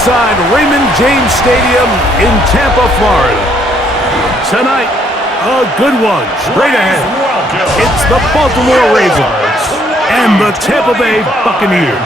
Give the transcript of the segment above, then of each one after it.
inside Raymond James Stadium in Tampa, Florida. Tonight, a good one straight ahead. It's the Baltimore Ravens and the Tampa Bay Buccaneers.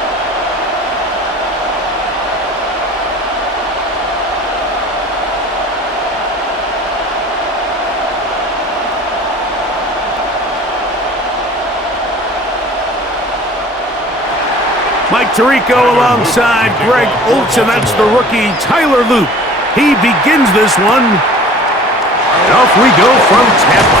Mike Tirico alongside Greg Olsen. That's the rookie Tyler Loop. He begins this one. And off we go from Tampa.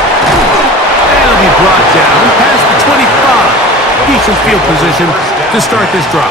That'll be brought down past the 25. Decent field position to start this drive.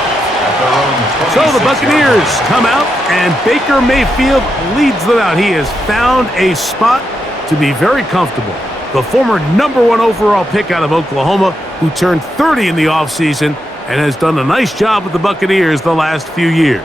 So the Buccaneers come out, and Baker Mayfield leads them out. He has found a spot to be very comfortable. The former #1 overall pick out of Oklahoma, who turned 30 in the offseason, and has done a nice job with the Buccaneers the last few years.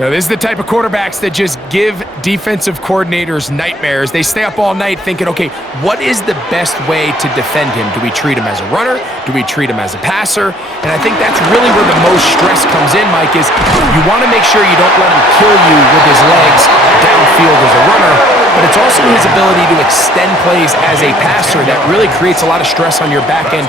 Now, this is the type of quarterbacks that just give defensive coordinators nightmares. They stay up all night thinking, okay, what is the best way to defend him? Do we treat him as a runner? Do we treat him as a passer? And I think that's really where the most stress comes in, Mike, is you want to make sure you don't let him kill you with his legs downfield as a runner, but it's also his ability to extend plays as a passer that really creates a lot of stress on your back-end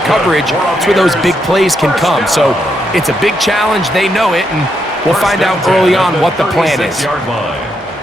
coverage. That's where those big plays can come. So it's a big challenge. They know it, and we'll find out early on what the plan is.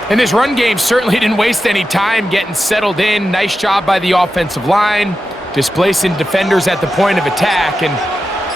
And this run game certainly didn't waste any time getting settled in. Nice job by the offensive line, displacing defenders at the point of attack, and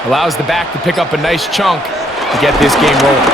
allows the back to pick up a nice chunk to get this game rolling.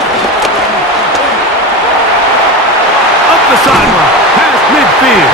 Up the sideline, past midfield.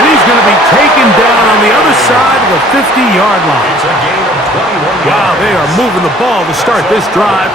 And he's going to be taken down on the other side of the 50-yard line. Wow, they are moving the ball to start this drive.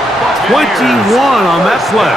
21 on that play.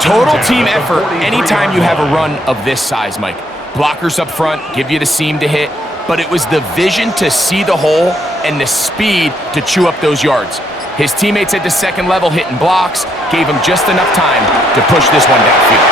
Total team effort anytime you have a run of this size, Mike. Blockers up front give you the seam to hit, but it was the vision to see the hole and the speed to chew up those yards. His teammates at the second level hitting blocks gave him just enough time to push this one downfield.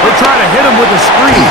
They're trying to hit him with a screen.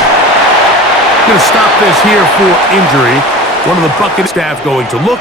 Going to stop this here for injury. One of the Buccaneers staff going to look,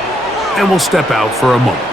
and will step out for a moment.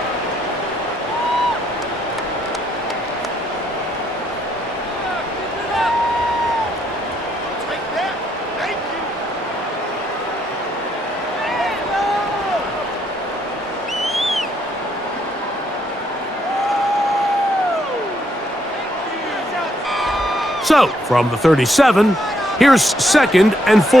So, from the 37, here's 2nd and 4.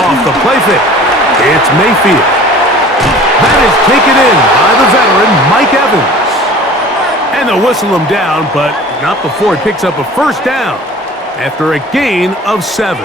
Off the play fake, it's Mayfield. That is taken in by the veteran, Mike Evans. And they'll whistle him down, but not before he picks up a first down after a gain of 7.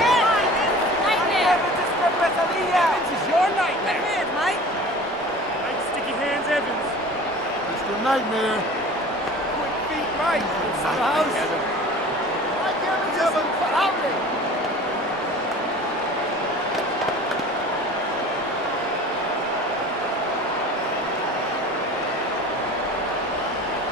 Nightmare.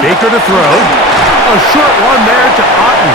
Baker to throw. A short one there to Otten.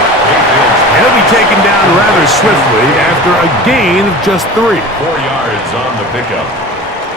And he'll be taken down rather swiftly after a gain of just 3. 4 yards on the pickup.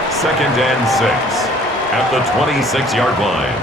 2nd and 6 at the 26-yard line.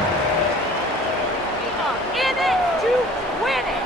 In it to win it.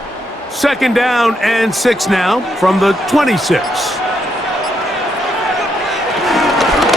2nd down and 6 now from the 26.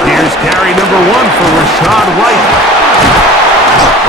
Here's carry number 1 for Rashad White.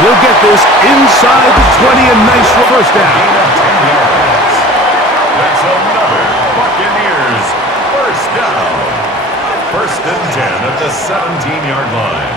He'll get this inside the 20, a nice first down. 10 yards. That's another Buccaneers first down. 1st and 10 at the 17-yard line.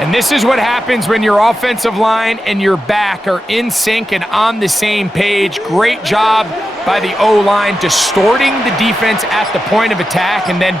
And this is what happens when your offensive line and your back are in sync and on the same page. Great job by the O-line distorting the defense at the point of attack, and then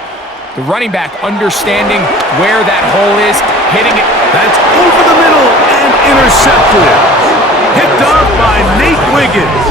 The running back understanding where that hole is, hitting it. That's over the middle and intercepted. Picked off by Nate Wiggins.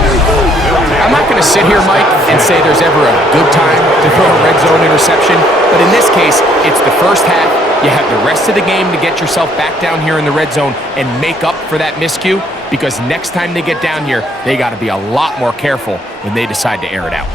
I'm not going to sit here, Mike, and say there's ever a good time to throw a red zone interception, but in this case, it's the first half. You have the rest of the game to get yourself back down here in the red zone and make up for that miscue, because next time they get down here, they got to be a lot more careful when they decide to air it out.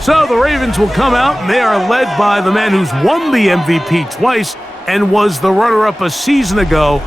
So the Ravens will come out, and they are led by the man who's won the MVP twice and was the runner-up a season ago.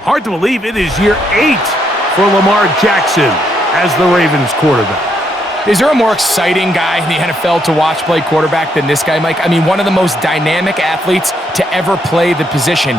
Hard to believe it is year 8 for Lamar Jackson as the Ravens quarterback. Is there a more exciting guy in the NFL to watch play quarterback than this guy, Mike? I mean, one of the most dynamic athletes to ever play the position.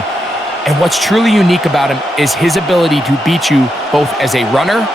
And what's truly unique about him is his ability to beat you both as a runner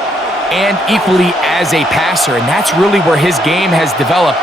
and equally as a passer. And that's really where his game has developed.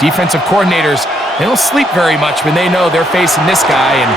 Defensive coordinators, they don't sleep very much when they know they're facing this guy and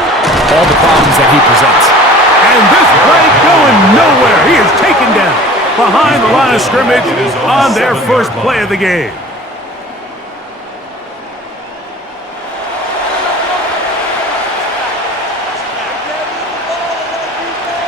all the problems that he presents. And this play going nowhere. He is taken down behind the line of scrimmage on their first play of the game.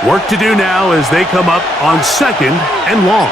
Work to do now as they come up on 2nd and long.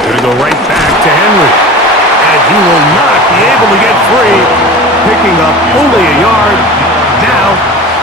Gonna go right back to Henry. And he will not be able to get free, picking up only a yard. Now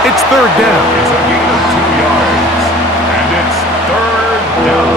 it's 3rd down. It's a gain of 2 yards, and it's 3rd down.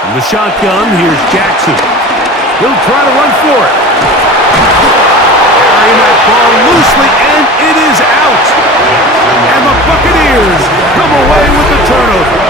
From the shotgun, here's Jackson. He'll try to run for it. Carrying that ball loosely, and it is out. And the Buccaneers come away with the turnover.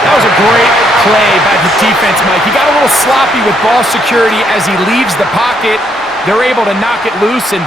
That was a great play by the defense, Mike. He got a little sloppy with ball security as he leaves the pocket. They're able to knock it loose and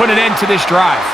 put an end to this drive.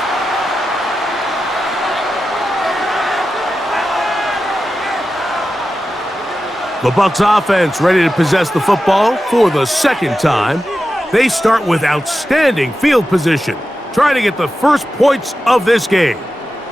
The Bucs offense ready to possess the football for the 2nd time. They start with outstanding field position, trying to get the first points of this game.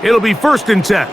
It'll be 1st and 10.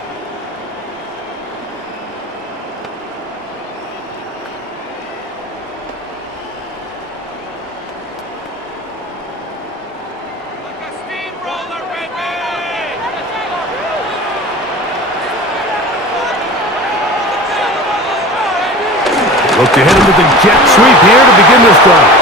Look to hit him with a jet sweep here to begin this drive.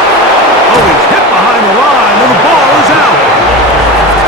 Oh, he's hit behind the line, and the ball is out.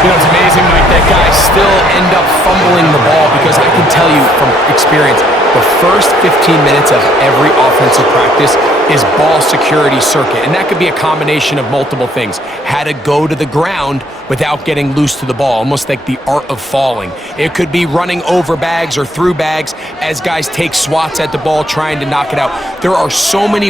You know, it's amazing, Mike, that guys still end up fumbling the ball, because I can tell you from experience, the first 15 minutes of every offensive practice is ball security circuit, and that could be a combination of multiple things. How to go to the ground without getting loose to the ball, almost like the art of falling. It could be running over bags or through bags as guys take swats at the ball trying to knock it out. There are so many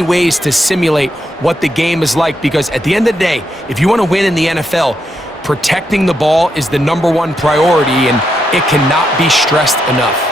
ways to simulate what the game is like, because at the end of the day, if you want to win in the NFL, protecting the ball is the #1 priority, and it cannot be stressed enough.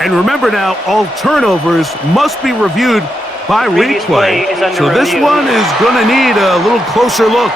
And remember now, all turnovers must be reviewed by replay. So this one is going to need a little closer look.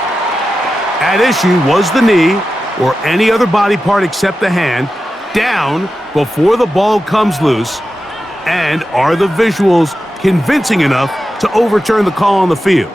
At issue was the knee, or any other body part except the hand, down before the ball comes loose. And are the visuals convincing enough to overturn the call on the field?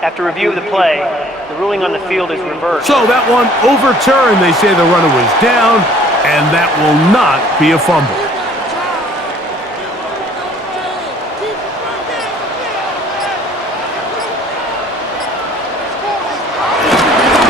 After review of the play, the ruling on the field is reversed. So that one overturned. They say the runner was down, and that will not be a fumble.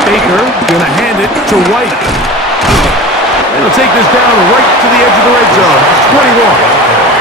Baker gonna hand it to White. And he'll take this down right to the edge of the red zone. 21.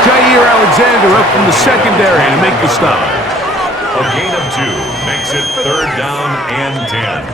Jair Alexander up from the secondary to make the stop. A gain of 2 makes it 3rd down and 10.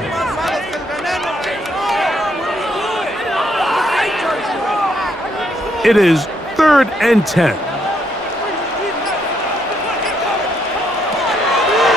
It is 3rd and 10.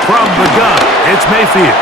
From the gun, It's Mayfield.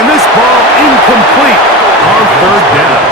And this ball incomplete on third down.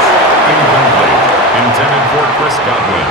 Incomplete. Intended for Chris Godwin.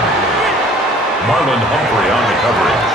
Marlon Humphrey on the coverage.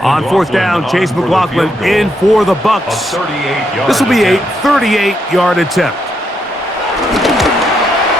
On fourth down, Chase McLaughlin in for the Bucs. This will be a 38-yard attempt.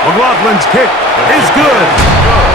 McLaughlin's kick is good.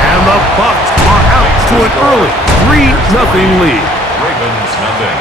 And the Bucs are out to an early 3-0 lead. Ravens nothing.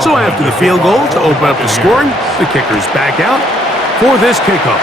So after the field goal to open up the scoring, the kicker's back out for this kickoff.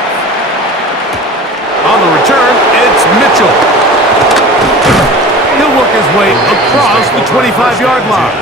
On the return, it's Mitchell. He'll work his way across the 25-yard line.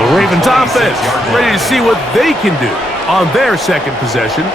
The Ravens offense ready to see what they can do on their second possession.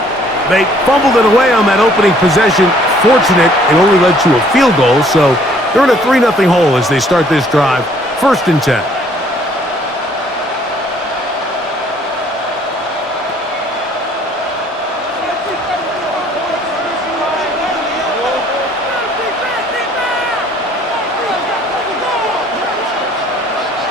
They fumbled it away on that opening possession. Fortunate, it only led to a field goal, so they're in a 3-0 hole as they start this drive. 1st and 10.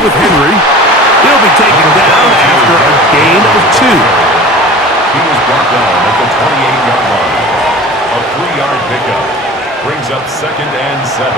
With Henry. He'll be taken down after a gain of 2. He was brought down at the 28-yard line. A 3-yard pickup brings up 2nd and 7.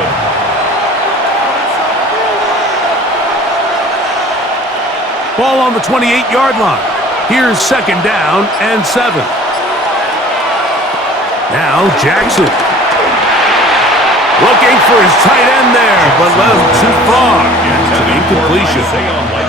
Ball on the 28-yard line. Here's 2nd down and 7. Now Jackson. Looking for his tight end there, but left too far. It's an incompletion.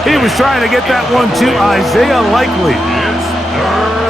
He was trying to get that one to Isaiah Likely.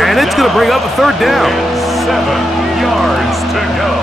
And it's going to bring up a 3rd down. 7 yards to go.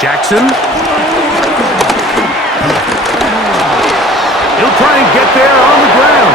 Jackson. He'll try and get there on the ground.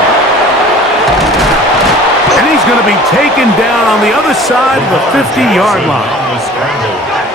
And he's going to be taken down on the other side of the 50-yard line.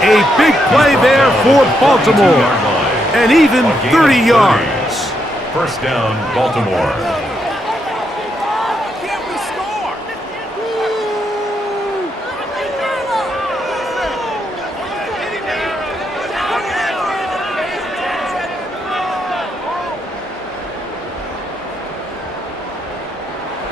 A big play there for Baltimore. And even 30 yards. 1st down, Baltimore.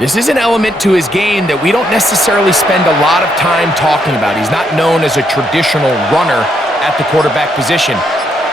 This is an element to his game that we don't necessarily spend a lot of time talking about. He's not known as a traditional runner at the quarterback position.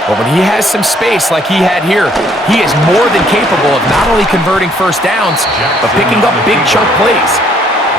But when he has some space like he had here, he is more than capable of not only converting 1st downs, but picking up big chunk plays.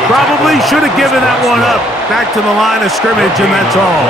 Probably should have given that one up. Back to the line of scrimmage, and that's all.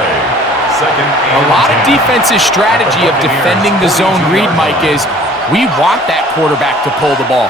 A lot of defense's strategy of defending the zone read, Mike, is we want that quarterback to pull the ball.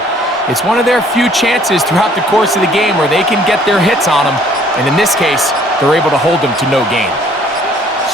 It's one of their few chances throughout the course of the game where they can get their hits on him, and in this case, they're able to hold him to no gain.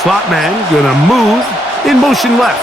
Slot man gonna move in motion left.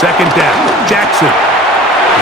2nd down, Jackson.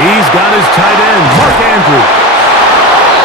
He's got his tight end, Mark Andrews.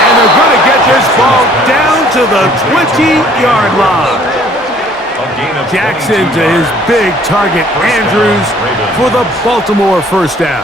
And they're gonna get this ball down to the 20-yard line. Jackson to his big target, Andrews, for the Baltimore 1st down.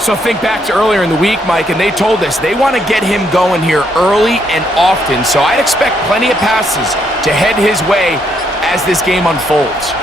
So think back to earlier in the week, Mike, and they told us they want to get him going here early and often. So I'd expect plenty of passes to head his way as this game unfolds.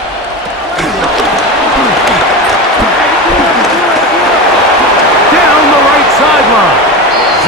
Down the right sideline.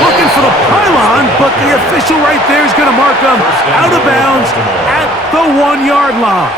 Looking for the pylon, but the official right there is going to mark him out of bounds at the 1-yard line.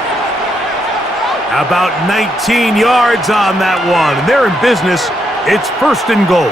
About 19 yards on that one. They're in business. It's 1st and goal.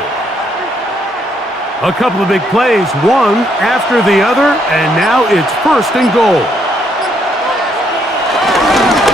A couple of big plays, one after the other, and now it's 1st and goal.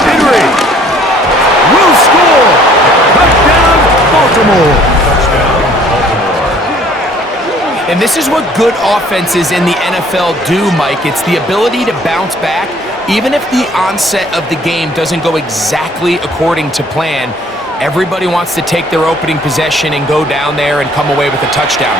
Henry will And this is what good offenses in the NFL do, Mike. It's the ability to bounce back, even if the onset of the game doesn't go exactly according to plan. Everybody wants to take their opening possession and go down there and come away with a touchdown.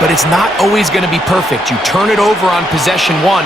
But it's not always going to be perfect. You turn it over on possession 1.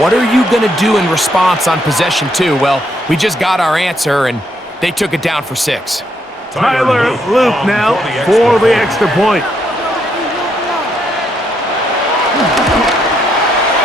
What are you going to do in response on possession 2? Well, we just got our answer, and they took it down for 6. Tyler Luke now for the extra point.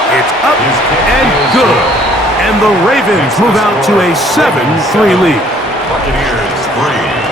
It's up and good. And the Ravens move out to a 7-3 lead. Buccaneers 3.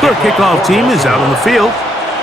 The kickoff team is out on the field,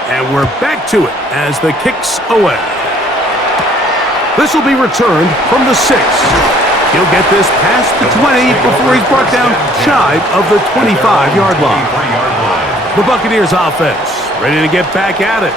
and we're back to it as the kick's away. This will be returned from the 6. He'll get this past the 20 before he's brought down shy of the 25-yard line. The Buccaneers offense ready to get back at it.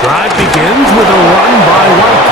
Drive begins with a run by White,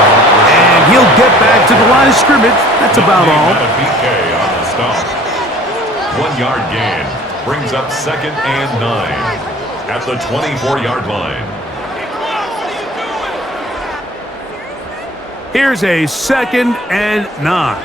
and he'll get back to the line of scrimmage. That's about all. A PK on the stop. 1-yard gain brings up 2nd and 9 at the 24-yard line. Here's a 2nd and 9.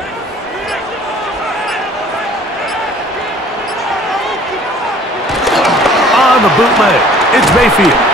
On the bootleg, it's Mayfield.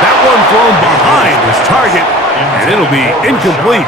That one thrown behind his target, and it'll be incomplete.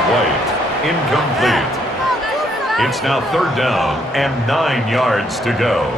Incomplete. It's now 3rd down and 9 yards to go.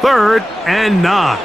Third and 9.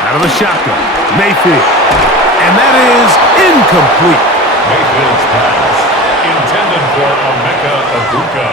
Out of the shotgun, Mayfield. And that is incomplete. Mayfield's pass, intended for Emeka Egbuka,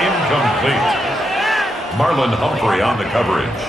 incomplete. Marlon Humphrey on the coverage.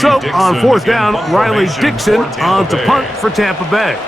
So on 4th down, Riley Dixon on to punt for Tampa Bay.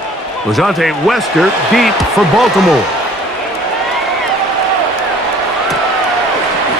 LeJonte Wester deep for Baltimore.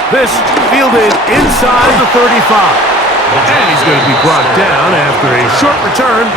This fielded inside the 35. And he's going to be brought down after a short return.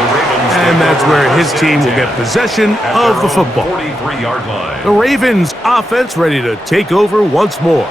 And that's where his team will get possession of the football. 43-yard line. The Ravens offense ready to take over once more.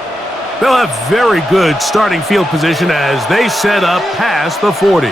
They'll have very good starting field position as they set up past the 40.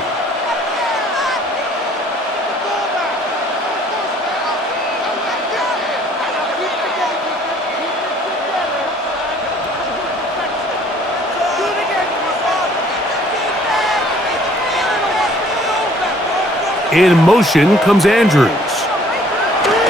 In motion comes Andrews.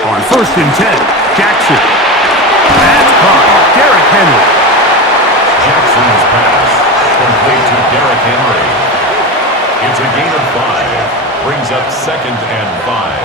On 1st and 10, Jackson. That's caught. Derrick Henry. Jackson's pass, complete to Derrick Henry. It's a gain of 5. Brings up 2nd and 5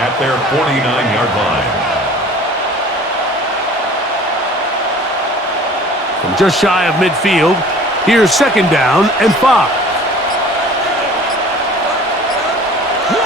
at their 49-yard line. From just shy of midfield, here's 2nd down and 5.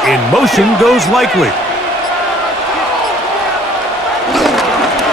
In motion goes Likely.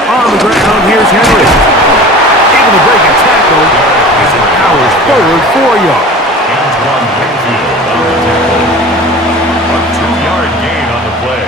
On the ground, here's Henry. Able to break a tackle as it powers forward 4 yards. Antoine Winfield on the tackle. A 2-yard gain on the play.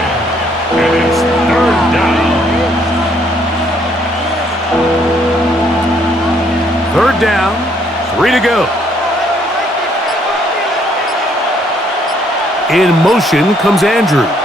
And it's 3rd down. 3rd down, 3 to go. In motion comes Andrews.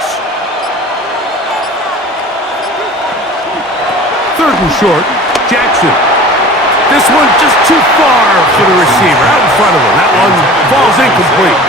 Third and short, Jackson. This one just too far for the receiver, out in front of him. That one falls incomplete.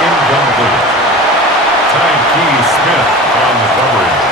Incomplete. Tyke Smith on the coverage.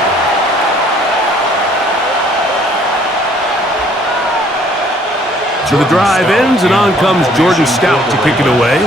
So the drive ends, and on comes Jordan Stout to kick it away.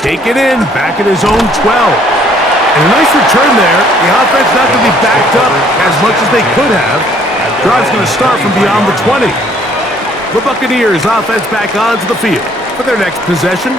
Take it in, back at his own 12. And a nice return there. The offense not going to be backed up as much as they could have. Drive's going to start from beyond the 20. The Buccaneers offense back onto the field for their next possession.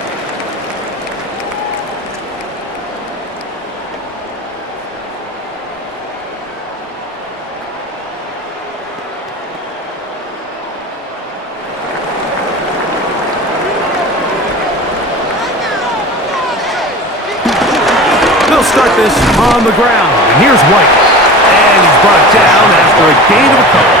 Start this on the ground, and here's White, and he's brought down after a gain of a couple.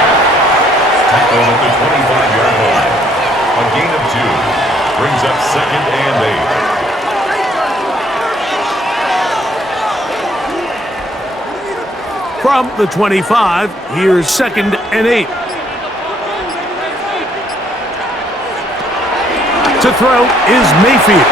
Tackled at the 25-yard line. A gain of 2 brings up 2nd and 8. From the 25, here's 2nd and 8. To throw is Mayfield.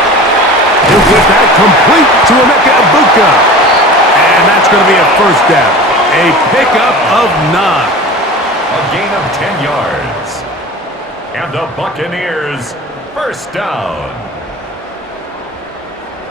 He'll get that complete to Emeka Egbuka. And that's going to be a first down. A pickup of 9. A gain of 10 yards. And the Buccaneers, first down.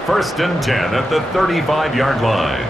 1st and 10 at the 35-yard line.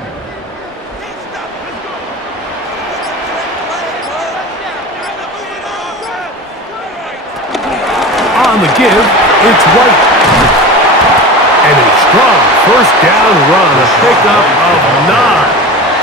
On the give, it's White. And a strong first down run, a pickup of 9,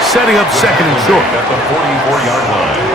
setting up 2nd and short. At the 44-yard line,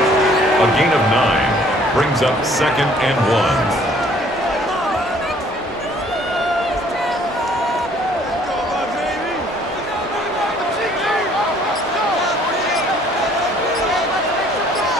a gain of 9 brings up 2nd and 1.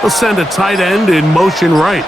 They'll send a tight end in motion right.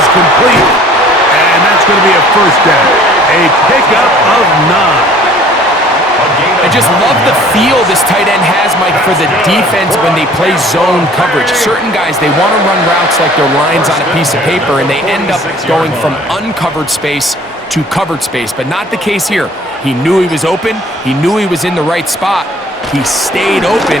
Complete, and that's going to be a first down. A pickup of 9. I just love the feel this tight end has, Mike, for the defense when they play zone coverage. Certain guys, they want to run routes like they're lines on a piece of paper, and they end up going from uncovered space to covered space, but not the case here. He knew he was open. He knew he was in the right spot. He stayed open.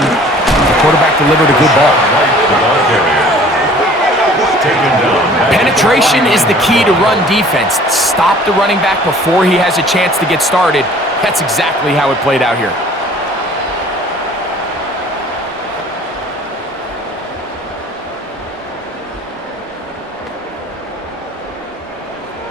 The quarterback delivered a good ball. Penetration is the key to run defense. Stop the running back before he has a chance to get started. That's exactly how it played out here.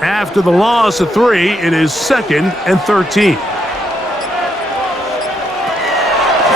After the loss of 3, it is 2nd and 13.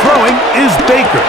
Throwing is Baker.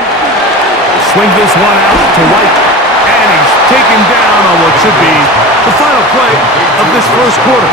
Swing this one out to White. And he's taken down on what should be the final play of this first quarter.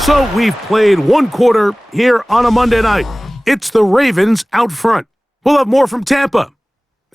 So we've played 1 quarter here on a Monday night. It's the Ravens out front. We'll have more from Tampa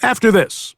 after this.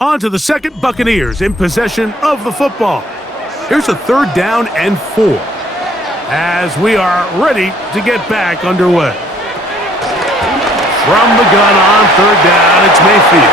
On to the 2nd, Buccaneers in possession of the football. Here's a 3rd down and 4. As we are ready to get back underway. From the gun on 3rd down, it's Mayfield.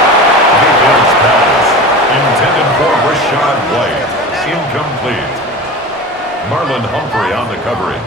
Mayfield's pass, intended for Rashad White, incomplete. Marlon Humphrey on the coverage.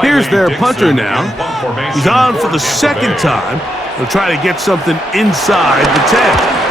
Here's their punter now. He's on for the 2nd time. He'll try to get something inside the 10.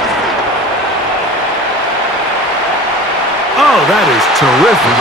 Oh, that is terrific.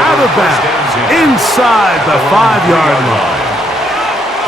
Out of bounds, inside the 5-yard line.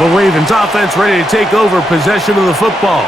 The Ravens offense ready to take over possession of the football.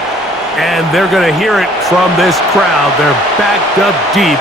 And they're going to hear it from this crowd. They're backed up deep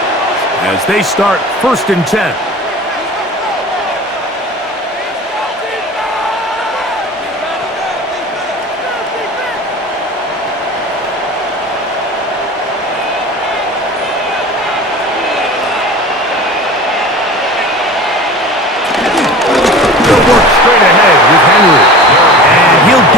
as they start 1st and 10.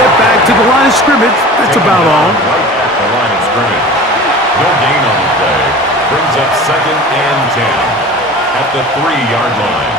get back to the line of scrimmage. That's about all. Right at the line of scrimmage. No gain on the play. Brings up 2nd and 10 at the 3-yard line.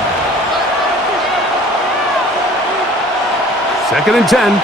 2nd and 10.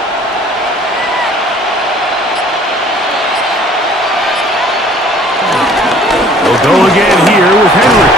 We'll go again here with Henry.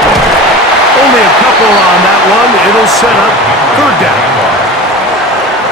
Only a couple on that one. It'll set up 3rd down.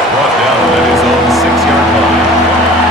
Brought down at his own 6-yard line.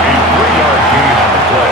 A 3-yard gain on the play.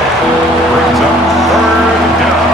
Brings up 3rd down.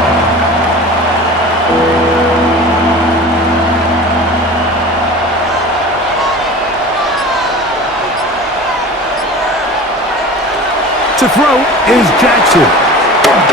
To throw is Jackson.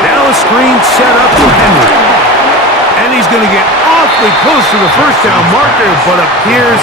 Now a screen set up for Henry. And he's going to get awfully close to the 1st down marker, but appears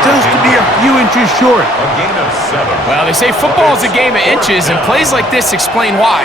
just to be a few inches short. A gain of 7. Well, they say football is a game of inches, and plays like this explain why.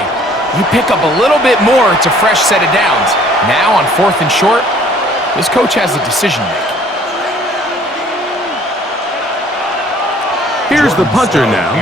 You pick up a little bit more, it's a fresh set of downs. Now on 4th and short, this coach has a decision to make. Here's the punter now,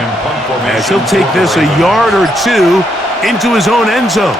as he'll take this a yard or 2 into his own end zone.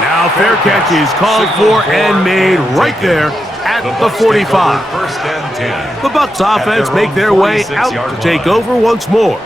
Now fair catch is called for and made right there at the 45. 1st and 10. The Bucs offense make their way out to take over once more.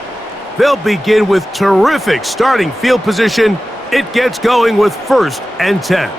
They'll begin with terrific starting field position. It gets going with 1st and 10.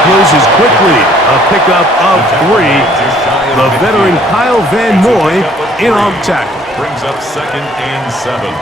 Closes quickly. A pickup of 3. The veteran Kyle Van Noy in on tackle. Brings up 2nd and 7.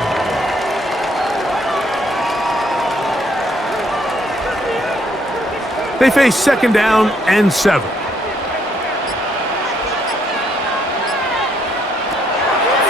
They face 2nd down and 7.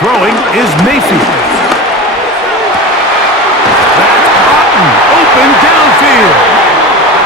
Throwing is Mayfield. That's Cotton. Open downfield.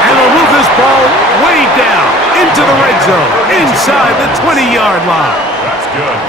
And they'll move this ball way down into the red zone, inside the 20-yard line. That's good.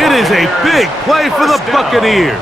It is a big play for the Buccaneers.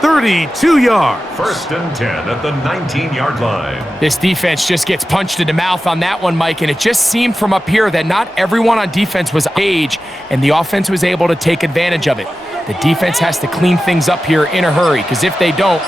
32 yards. 1st and 10 at the 19-yard line. This defense just gets punched in the mouth on that one, Mike, and it just seemed from up here that not everyone on defense was age, and the offense was able to take advantage of it. The defense has to clean things up here in a hurry, because if they don't,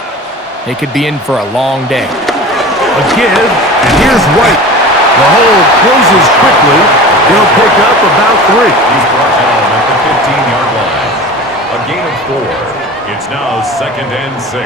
they could be in for a long day. A give, and here's White. The hole closes quickly. He'll pick up about 3. He's brought down at the 15-yard line. A gain of 4. It's now 2nd and 6.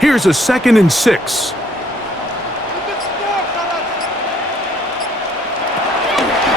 Here's a 2nd and 6.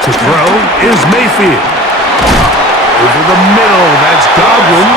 To throw is Mayfield. Over the middle, that's Godwin.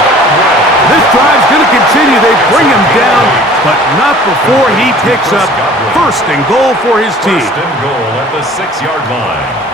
This drive's going to continue. They bring him down, but not before he picks up 1st and goal for his team. 1st and goal at the 6-yard line.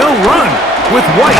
They'll run with White.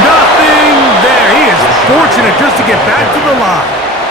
Nothing there. He is fortunate just to get back to the line.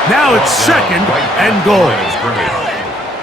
Now it's 2nd and goal.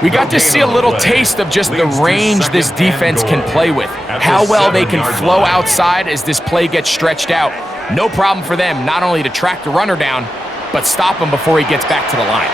We got to see a little taste of just the range this defense can play with. How well they can flow outside as this play gets stretched out. No problem for them not only to track the runner down, but stop him before he gets back to the line.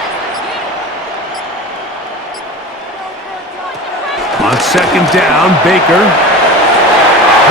On 2nd down, Baker.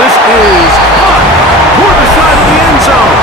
This is caught toward the side of the end zone.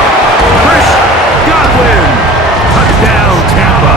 Chris Godwin. Touchdown, Tampa.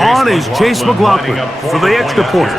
On is Chase McLaughlin for the extra point.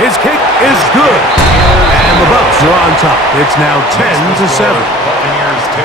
His kick is good. And the Bucs are on top. It's now 10-7. Buccaneers 10,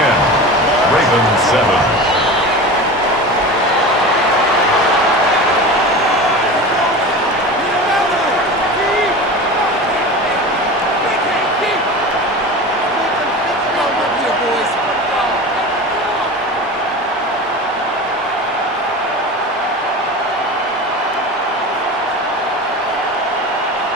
Ravens 7.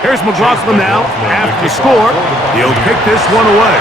Here's McLaughlin now. After the score, he'll kick this one away.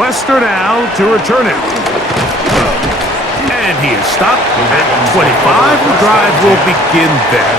Wester now to return it. And he is stopped at 25. The drive will begin there.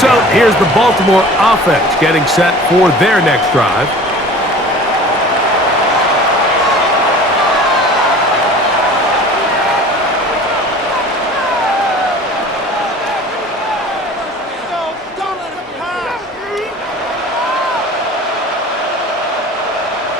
So here's the Baltimore offense getting set for their next drive.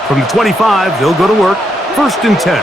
From the 25, they'll go to work. 1st and 10.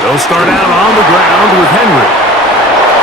They'll start out on the ground with Henry.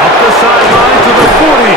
Up the sideline to the 40.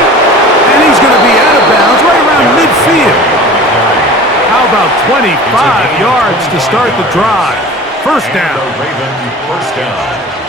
And he's going to be out of bounds right around midfield. How about 25 yards to start the drive? 1st down. First down.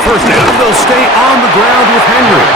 First down, they'll stay on the ground with Henry.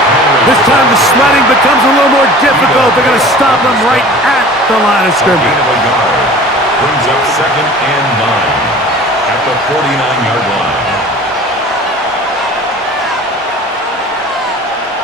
This time the sledding becomes a little more difficult. They're going to stop him right at the line of scrimmage. Brings up 2nd and 9 at the 49-yard line.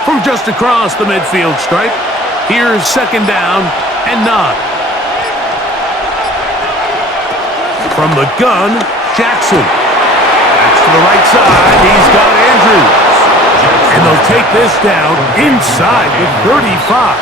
From just across the midfield stripe, here's 2nd down and 9. From the gun, Jackson. To the right side, he's got Andrews. And they'll take this down inside the 35.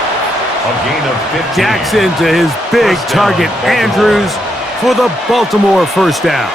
A gain of 15. Jackson to his big target, Andrews, for the Baltimore 1st down.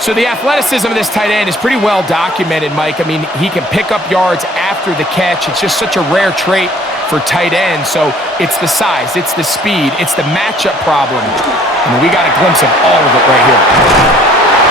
So the athleticism of this tight end is pretty well documented, Mike. I mean, he can pick up yards after the catch. It's just such a rare trait for tight ends. So it's the size, it's the speed, it's the matchup problem. I mean, we got a glimpse of all of it right here.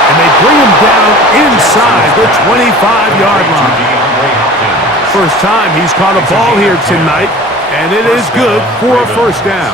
And they bring him down inside the 25-yard line. First time he's caught a ball here tonight, and it is good for a 1st down.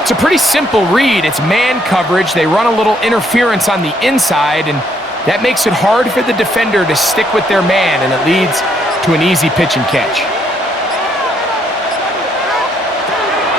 It's a pretty simple read. It's man coverage. They run a little interference on the inside, and that makes it hard for the defender to stick with their man, and it leads to an easy pitch and catch.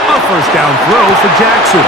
A 1st down throw for Jackson.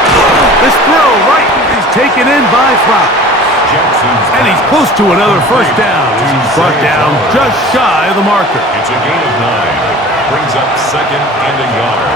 This throw right is taken in by Flowers. And he's close to another 1st down. He's brought down just shy of the marker. It's a gain of 9. Brings up 2nd and a yard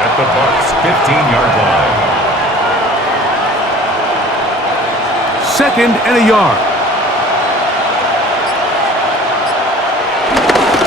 at the Bucs' 15-yard line. 2nd and a yard.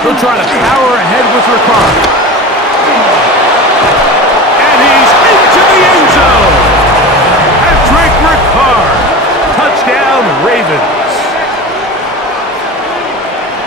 They'll try to power ahead with Ricard. And he's into the end zone. Patrick Ricard. Touchdown, Ravens.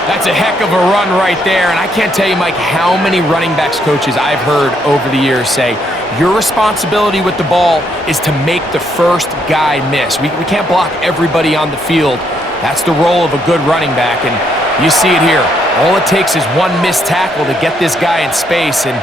That's a heck of a run right there, and I can't tell you, Mike, how many running backs coaches I've heard over the years say, your responsibility with the ball is to make the first guy miss. We can't block everybody on the field. That's the role of a good running back, and you see it here. All it takes is one missed tackle to get this guy in space, and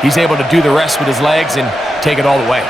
he's able to do the rest with his legs and take it all the way.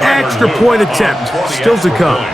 Extra point attempt still to come.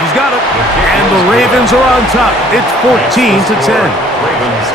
He's got it. And the Ravens are on top. It's 14-10. Ravens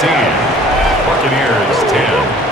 14. Buccaneers 10.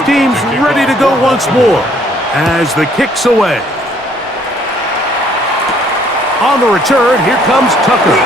Both teams ready to go once more as the kick's away. On the return, here comes Tucker.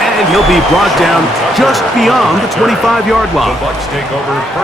And he'll be brought down just beyond the 25-yard line.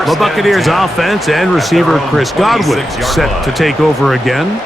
The Buccaneers offense and receiver Chris Godwin set to take over again.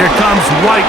Here comes White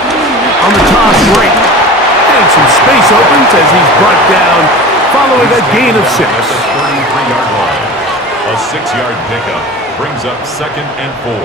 on the toss right. And some space opens as he's brought down following a gain of 6. Yard line. A 6-yard pickup brings up 2nd and 4.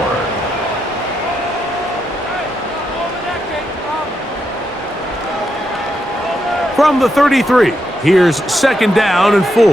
From the 33, here's 2nd down and 4.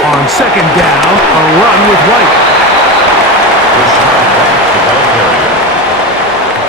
On 2nd down, a run with White.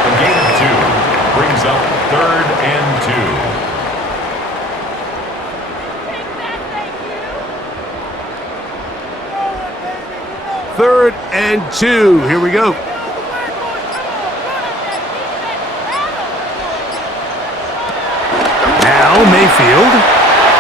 A gain of 2 brings up 3rd and 2. 3rd and 2. Here we go. Now Mayfield.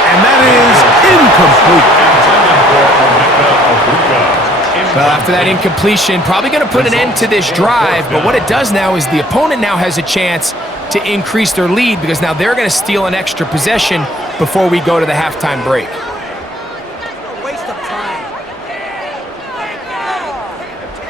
And that is incomplete. Well, after that incompletion, probably going to put an end to this drive, but what it does now is the opponent now has a chance to increase their lead because now they're going to steal an extra possession before we go to the halftime break.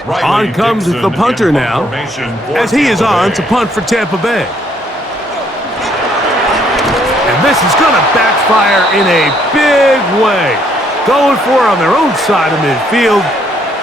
On comes the punter now, as he is on to punt for Tampa Bay. And this is going to backfire in a big way. Going for it on their own side of midfield,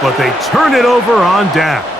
but they turn it over on downs.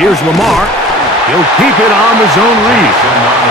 Here's Lamar. He'll keep it on the zone read.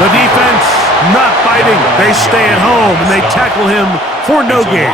The defense not biting. They stay at home, and they tackle him for no gain.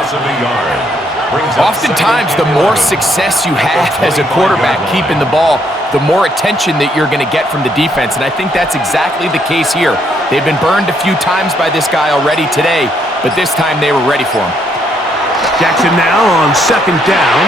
Oftentimes, the more success you have as a quarterback keeping the ball, the more attention that you're going to get from the defense, and I think that's exactly the case here. They've been burned a few times by this guy already today, but this time they were ready for him. Jackson now on 2nd down.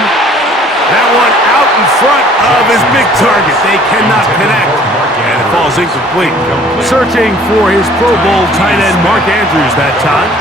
That one out in front of his big target. They cannot connect, and it falls incomplete. Searching for his Pro Bowl tight end Mark Andrews that time.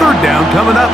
3rd down coming up.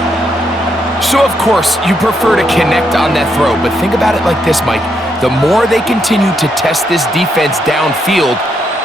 So, of course, you prefer to connect on that throw, but think about it like this, Mike. The more they continue to test this defense downfield,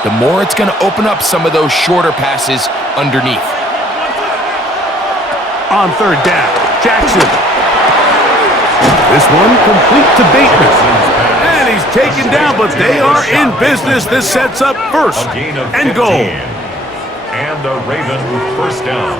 the more it's going to open up some of those shorter passes underneath. On 3rd down, Jackson. This one complete to Bateman. And he's taken down, but they are in business. This sets up 1st and goal. And the Raven 1st down.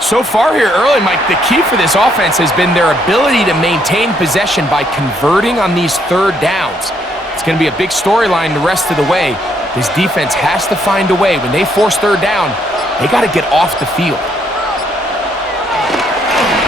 So far here early, Mike, the key for this offense has been their ability to maintain possession by converting on these 3rd downs. It's going to be a big storyline the rest of the way. This defense has to find a way. When they force 3rd down, they got to get off the field.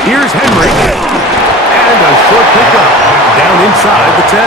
Here's Henry, and a short pickup down inside the 10.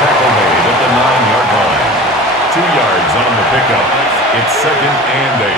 Tackle made at the 9-yard line. 2 yards on the pickup. It's 2nd and 8.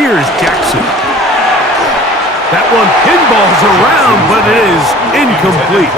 Here's Jackson. That one pinballs around, but it is incomplete.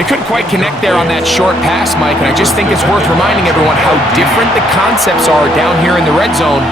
They couldn't quite connect there on that short pass, Mike, and I just think it's worth reminding everyone how different the concepts are down here in the red zone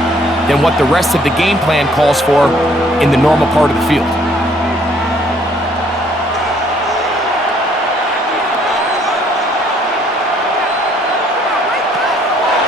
than what the rest of the game plan calls for in the normal part of the field.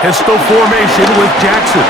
Pistol formation with Jackson.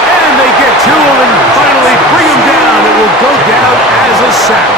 And they get to him and finally bring him down. It will go down as a sack.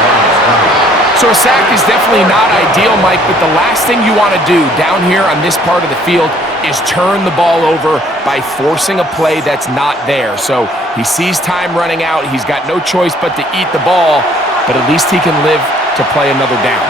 So a sack is definitely not ideal, Mike, but the last thing you want to do down here on this part of the field is turn the ball over by forcing a play that's not there. So he sees time running out. He's got no choice but to eat the ball, but at least he can live to play another down.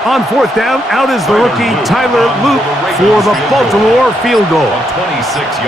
On fourth down, out is the rookie Tyler Loop for the Baltimore field goal.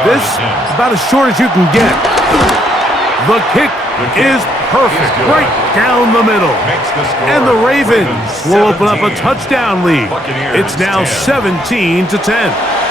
This is about as short as you can get. The kick is perfect, right down the middle. And the Ravens will open up a touchdown lead. It's now 17-10.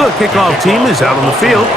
The kickoff team is out on the field,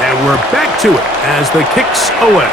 and we're back to it as the kick's away.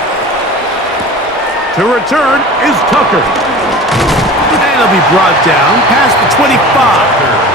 To return is Tucker. And he'll be brought down past the 25.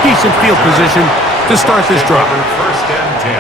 Decent field position to start this drive.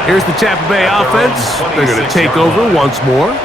Here's the Tampa Bay offense. They're going to take over once more.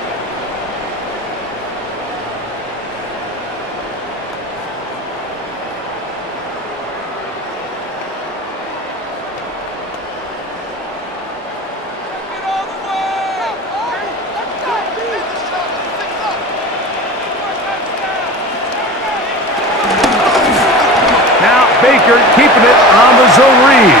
Keeping it on the zone read.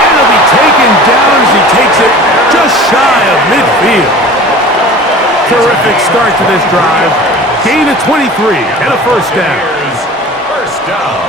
And he'll be taken down as he takes it just shy of midfield. Terrific start to this drive. Gain of 23 and a first down. First down.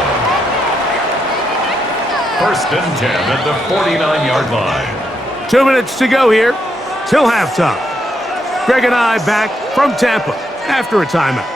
First and 10 at the 49-yard line. 2 minutes to go here till halftime. Greg and I back from Tampa after a timeout.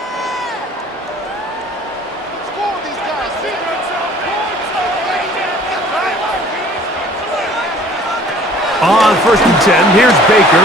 On first and 10, here's Baker.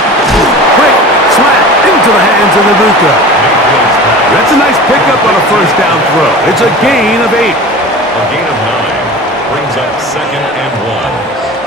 Quick slap into the hands of Ibuka. That's a nice pickup on a first down throw. It's a gain of 8. A gain of 9 brings up second and 1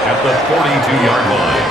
at the 42-yard line.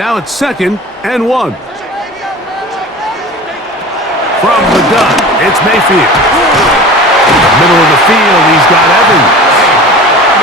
Now it's second and 1. From the gun, it's Mayfield. In the middle of the field, he's got Evans.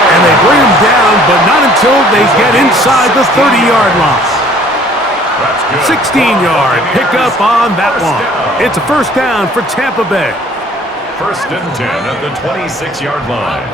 And they bring him down, but not until they get inside the 30-yard line. 16-yard pickup on that one. It's a first down for Tampa Bay. First and 10 at the 26-yard line.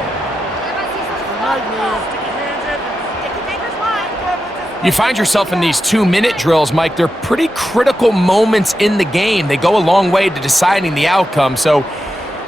You find yourself in these 2-minute drills, Mike. They're pretty critical moments in the game. They go a long way to deciding the outcome, so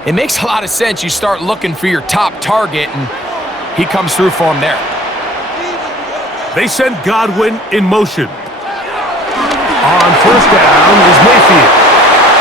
it makes a lot of sense. You start looking for your top target, and he comes through for him there. They send Godwin in motion. On first down is Mayfield.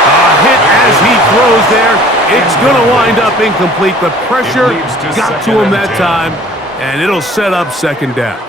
A hit as he throws there. It's going to wind up incomplete. The pressure got to him that time, and it'll set up second down.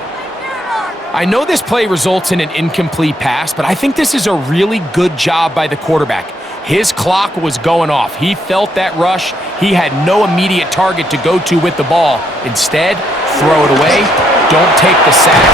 I know this play results in an incomplete pass, but I think this is a really good job by the quarterback. His clock was going off. He felt that rush. He had no immediate target to go to with the ball. Instead, throw it away. Don't take the sack.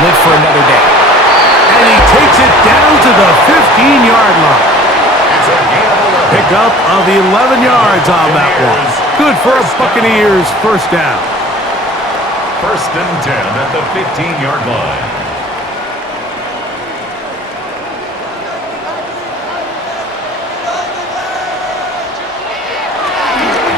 Live for another day. And he takes it down to the 15-yard line. Pick up of 11 yards on that one. Good for a Buccaneers first down. First and 10 at the 15-yard line.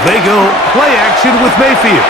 They go play action with Mayfield.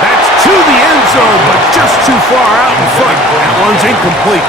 That's to the end zone, but just too far out in front. That one's incomplete.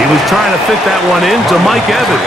He was trying to fit that one in to Mike Evans.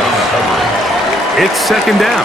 It's second down.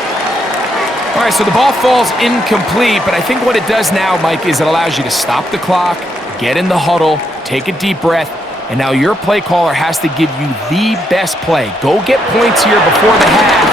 All right, so the ball falls incomplete, but I think what it does now, Mike, is it allows you to stop the clock, get in the huddle, take a deep breath, and now your play caller has to give you the best play. Go get points here before the half,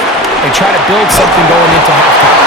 and try to build something going into halftime.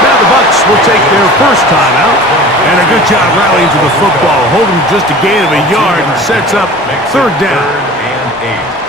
Now the Bucs will take their first timeout. And a good job rallying to the football. Holding just a gain of a yard and sets up third down. Third and 8.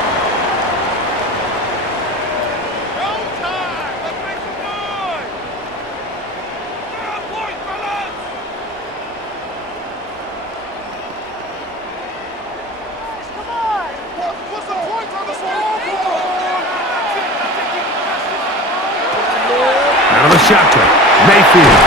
Shotgun. Mayfield.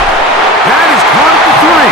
That is caught at the 3.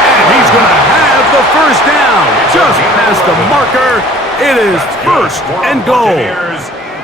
And he's going to have the first down. Just past the marker. It is first and goal.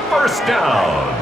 First down.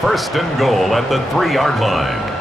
First and goal at the 3-yard line.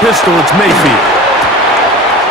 Pistol, it's Mayfield.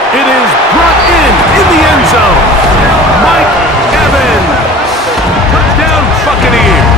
It is brought in the end zone. Mike Evans. Touchdown, Buccaneers.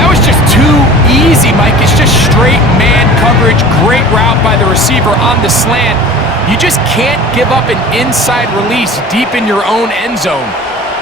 That was just too easy, Mike. It's just straight man coverage. Great route by the receiver on the slant. You just can't give up an inside release deep in your own end zone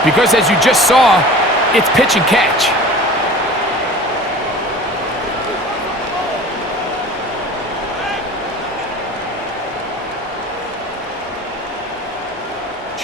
because, as you just saw, it's pitch and catch.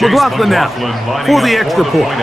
McLaughlin now for the extra point.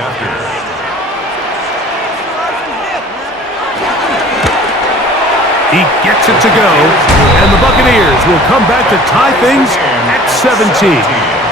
He gets it to go, and the Buccaneers will come back to tie things at 17.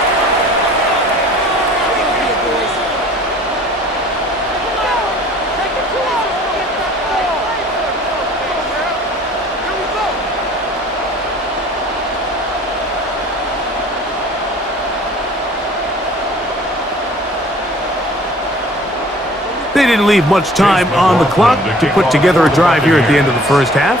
They didn't leave much time on the clock to put together a drive here at the end of the first half.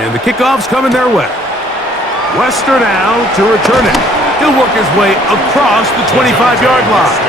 And the kickoff's coming their way. Wester now to return it. He'll work his way across the 25-yard line.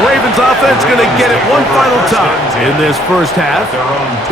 The Ravens offense going to get it one final time in this first half.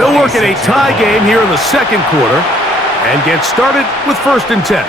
They'll work in a tie game here in the second quarter and get started with 1st and 10.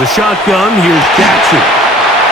The shotgun, here's Jackson.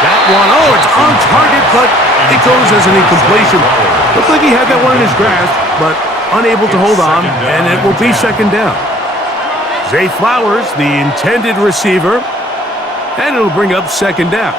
That one, oh, it's on target, but it goes as an incompletion. Looks like he had that one in his grasp, but unable to hold on, and it will be second down. Zay Flowers, the intended receiver, and it'll bring up second down.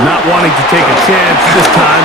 Not wanting to take a chance this time,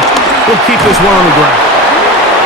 we'll keep this one on the ground.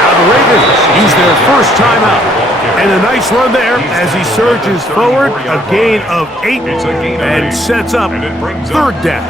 Now the Ravens use their first timeout. And a nice run there as he surges forward, a gain of 8, and sets up third down.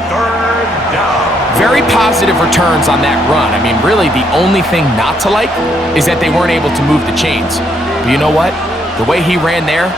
Very positive returns on that run. I mean, really, the only thing not to like is that they weren't able to move the chains. But you know what? The way he ran there,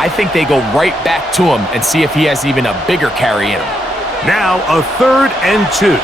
I think they go right back to him and see if he has even a bigger carry in him. Now a 3rd and 2.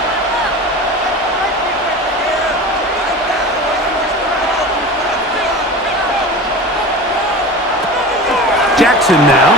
Jackson now.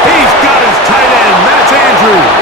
He's got his tight end. That's Andrews.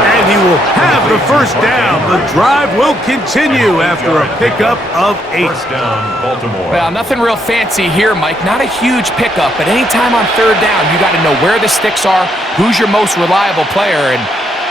And he will have the first down. The drive will continue after a pickup of 8. First down, Baltimore. Well, nothing real fancy here, Mike. Not a huge pickup, but anytime on third down, you got to know where the sticks are, who's your most reliable player, and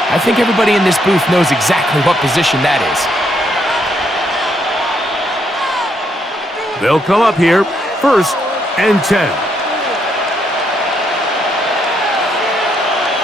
I think everybody in this booth knows exactly what position that is. They'll come up here, 1st and 10.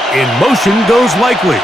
In motion goes Likely.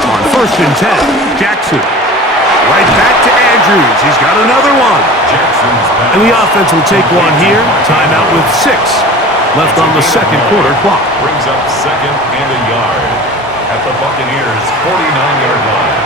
On 1st and 10, Jackson. Right back to Andrews. He's got another one. And the offense will take one here. Timeout with 6 left on the second quarter clock. Brings up second and a yard at the Buccaneers' 49-yard line.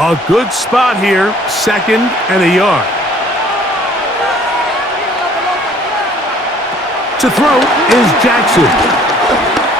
A good spot here, 2nd and a yard. To throw is Jackson.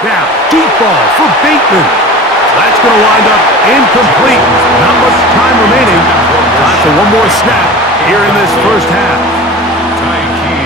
Now, deep ball for Bateman. That's going to wind up incomplete. Not much time remaining. Time for one more snap here in this first half.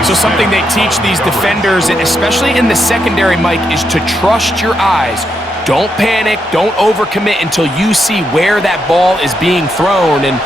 So something they teach these defenders, especially in the secondary, Mike, is to trust your eyes. Don't panic. Don't overcommit until you see where that ball is being thrown. And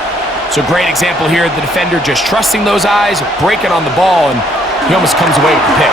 it's a great example here. The defender just trusting those eyes, breaking on the ball, and he almost comes away with the pick.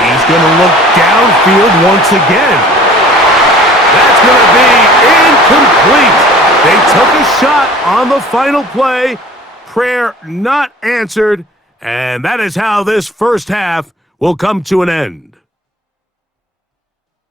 He's going to look downfield once again. That's going to be incomplete. They took a shot on the final play. Prayer not answered. And that is how this first half will come to an end.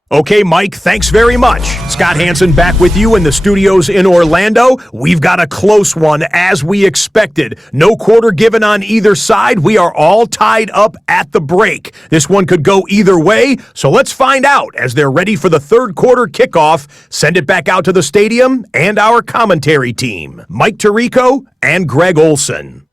Okay, Mike, thanks very much. Scott Hansen back with you in the studios in Orlando. We've got a close one, as we expected. No quarter given on either side. We are all tied up at the break. This one could go either way, so let's find out as they're ready for the third quarter kickoff. Send it back out to the stadium and our commentary team, Mike Tirico and Greg Olson.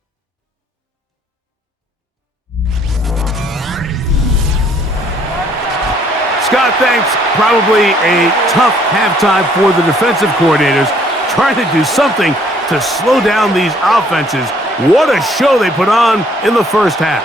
Scott, thanks. Probably a tough halftime for the defensive coordinators, trying to do something to slow down these offenses. What a show they put on in the first half.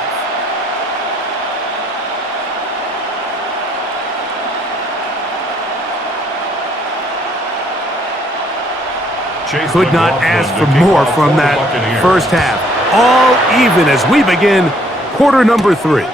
Could not ask for more from that first half. All even as we begin quarter number 3.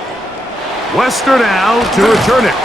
Wester now to return it.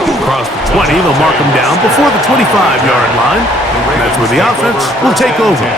Across the 20, they'll mark him down before the 25-yard line. And that's where the offense will take over.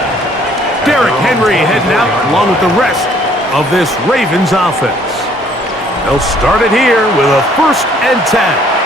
Derrick Henry heading out along with the rest of this Ravens offense. They'll start it here with a 1st and 10.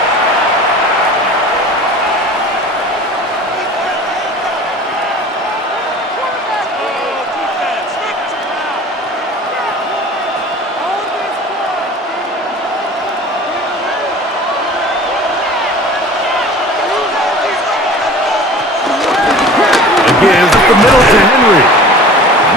Gives the middle to Henry.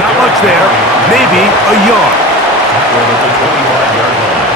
Not much there. Maybe a yard. Tackle at the 25-yard line.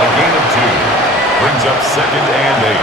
A gain of 2. Brings up 2nd and 8.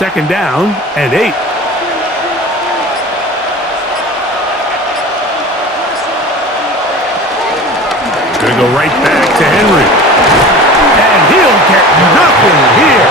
2nd down and 8. Gonna go right back to Henry. And he'll get nothing here.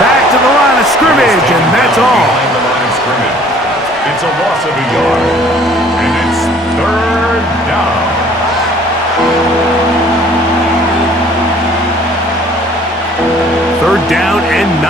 Back to the line of scrimmage, and that's all. Behind the line of scrimmage. It's a loss of a yard. And it's 3rd down. Third down and 9.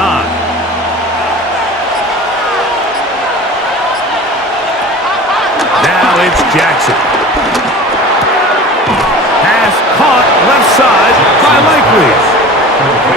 Now it's Jackson. Pass caught left side by Likely.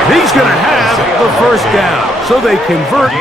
He's going to have the 1st down. So they convert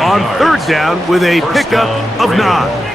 on 3rd down with a pickup of 9.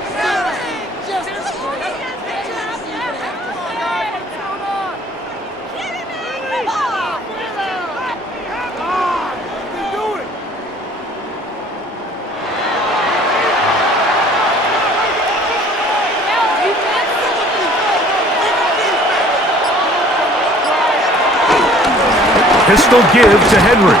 Pistol give to Henry.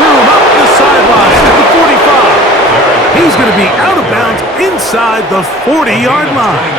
Room up the sideline at the 45. He's going to be out of bounds inside the 40-yard line.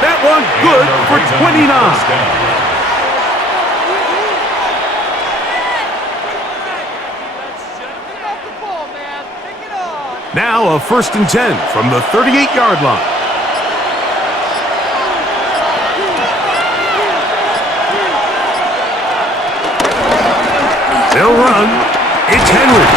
That one good for 29. Now a 1st and 10 from the 38-yard line. They'll run. It's Henry.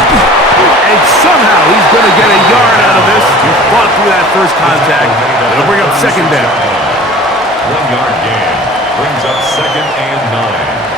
And somehow he's going to get a yard out of this. He fought through that first contact. It'll bring up 2nd down. 1-yard gain. Brings up 2nd and 9.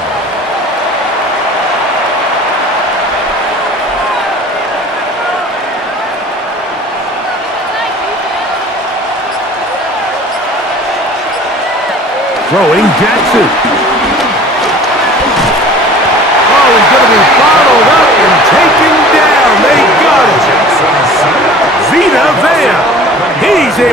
Throwing Jackson.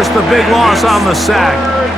force the big loss on the sack,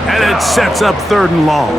and it sets up 3rd and long.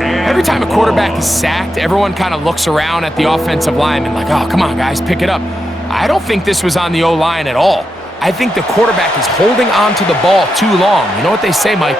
Every time a quarterback is sacked, everyone kind of looks around at the offensive lineman like, oh, come on, guys, pick it up. I don't think this was on the O-line at all. I think the quarterback is holding on to the ball too long. You know what they say, Mike?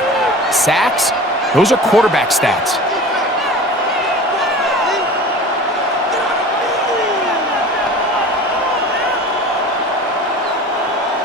Sacks, those are quarterback stats.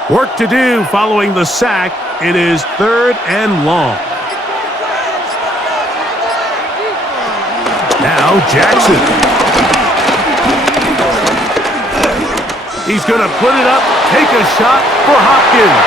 Work to do following the sack. It is 3rd and long. Now Jackson. He's going to put it up, take a shot for Hopkins.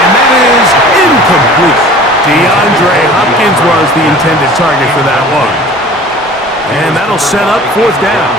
And that is incomplete. DeAndre Hopkins was the intended target for that one. And that'll set up 4th down.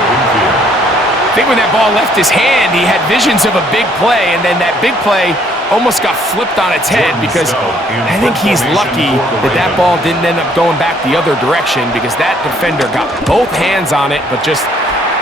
I think when that ball left his hand, he had visions of a big play, and then that big play almost got flipped on its head because I think he's lucky that that ball didn't end up going back the other direction because that defender got both hands on it but just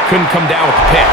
couldn't come down with the pick.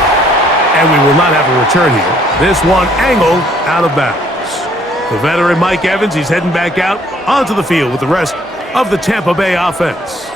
And we will not have a return here. This one angled out of bounds. The veteran Mike Evans, he's heading back out onto the field with the rest of the Tampa Bay offense.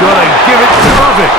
Gonna give it to Irving.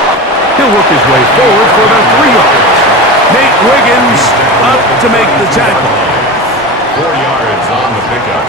He'll work his way forward for the 3 yards. Nate Wiggins up to make the tackle. 4 yards on the pickup.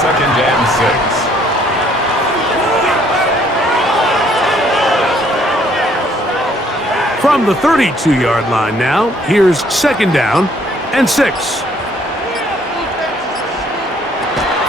2nd and 6. From the 32-yard line now, here's 2nd down and 6.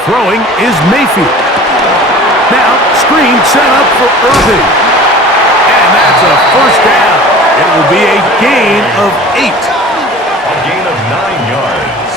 Throwing is Mayfield. Now, screen set up for Irving. And that's a 1st down. It will be a gain of 8. A gain of 9 yards.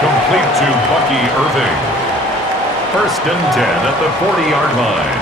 Complete to Bucky Irving. 1st and 10 at the 40-yard line.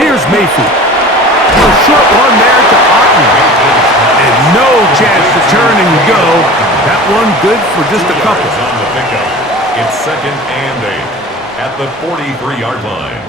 Here's Mayfield. A short one there to Otten. And no chance to turn and go. That one good for just a couple. On the pickup. It's 2nd and 8 at the 43-yard line.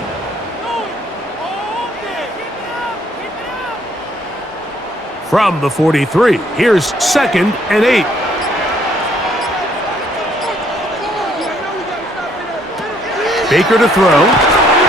From the 43, here's 2nd and 8. Baker to throw.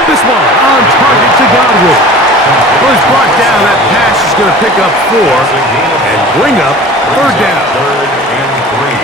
This one on target to Godwin. Well, he's brought down. That pass is going to pick up 4 and bring up 3rd down. 3rd and 3.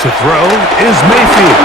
To throw is Mayfield.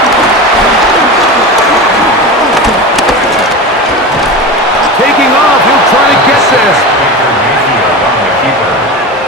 Taking off, he'll try to get there.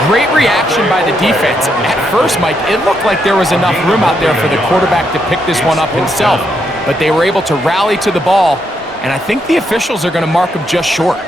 Great reaction by the defense. At first, Mike, it looked like there was enough room out there for the quarterback to pick this one up himself, but they were able to rally to the ball, and I think the officials are going to mark him just short.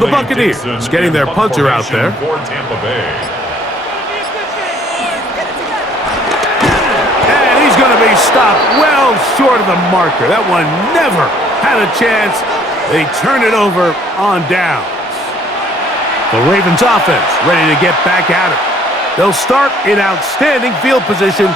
The Buccaneers getting their punter out there. For Tampa Bay. And he's going to be stopped well short of the marker. That one never had a chance. They turn it over on downs. The Ravens offense ready to get back at it. They'll start in outstanding field position,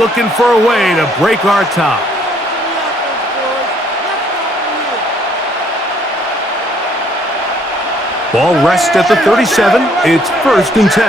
looking for a way to break our tie. Ball rests at the 37. It's 1st and 10.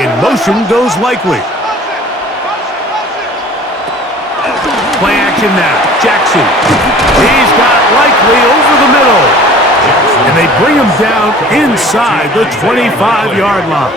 In motion goes Likely. Play action now. Jackson. He's got Likely over the middle. And they bring him down inside the 25-yard line.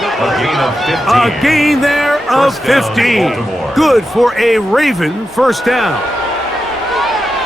A gain of 15. A gain there of First down, 15. Baltimore. Good for a Raven first down.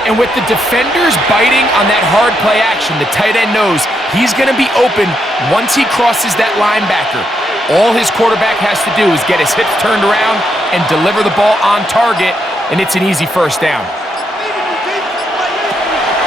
And with the defenders biting on that hard play action, the tight end knows he's going to be open once he crosses that linebacker. All his quarterback has to do is get his hips turned around and deliver the ball on target, and it's an easy first down.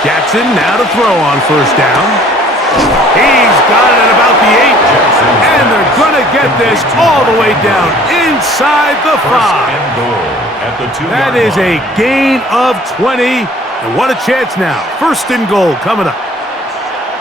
Jackson now to throw on first down. He's got it at about the 8. And they're going to get this all the way down inside the 5. And goal at the 2-yard That is a line. gain of 20. And what a chance now. First and goal coming up.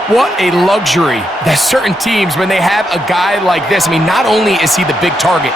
What a luxury that certain teams, when they have a guy like this, I mean, not only is he the big target,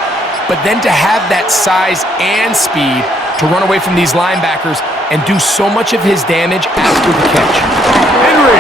but then to have that size and speed to run away from these linebackers and do so much of his damage after the catch. Henry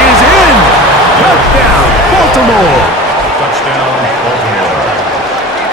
is in. Touchdown, Baltimore. Touchdown, Baltimore.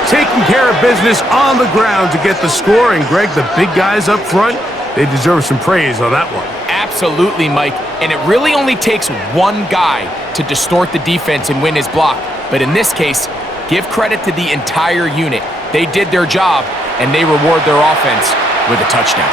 Taking care of business on the ground to get the score. And Greg, the big guys up front, they deserve some praise on that one. Absolutely, Mike. And it really only takes one guy to distort the defense and win his block. But in this case, give credit to the entire unit. They did their job, and they reward their offense with a touchdown.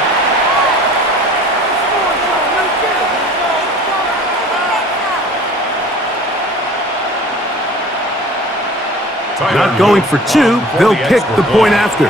Not going for 2. They'll kick the point after.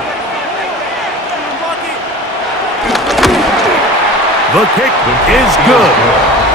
The kick is good,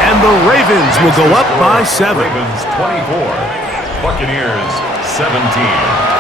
and the Ravens will go up by 7. Ravens 24, Buccaneers 17.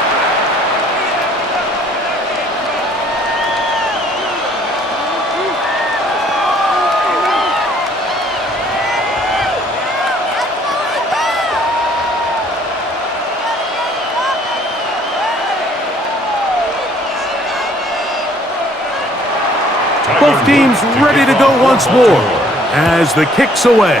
Both teams ready to go once more as the kick's away.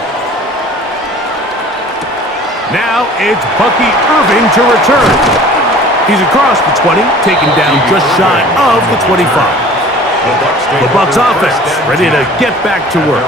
Now it's Bucky Irving to return. He's across the 20, taken down just shy of the 25. The Bucs offense ready to get back to work.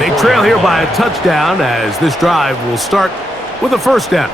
They trail here by a touchdown as this drive will start with a first down.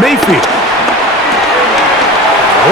Mayfield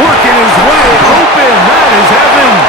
working his way open. That is Evans.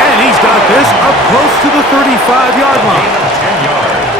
And he's got this up close to the 35-yard line.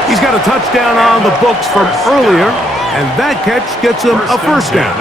He's got a touchdown on the books from earlier, and that catch gets him a first down.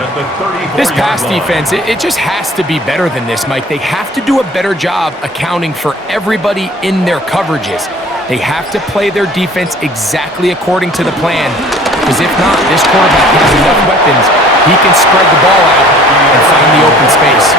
This pass defense, it just has to be better than this, Mike. They have to do a better job accounting for everybody in their coverages. They have to play their defense exactly according to the plan. Because if not, this quarterback has enough weapons. He can spread the ball out and find the open space.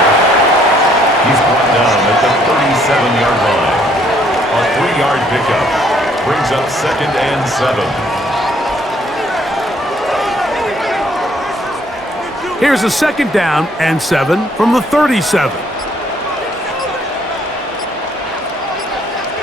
He's brought down at the 37-yard line. A 3-yard pickup brings up 2nd and 7. Here's a 2nd down and 7 from the 37.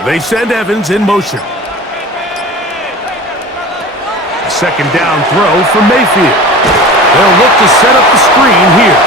They send Evans in motion. Second down throw for Mayfield. They'll look to set up the screen here.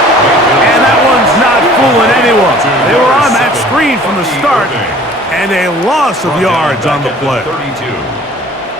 And that one's not fooling anyone. They were on that screen from the start, and a loss of yards on the play.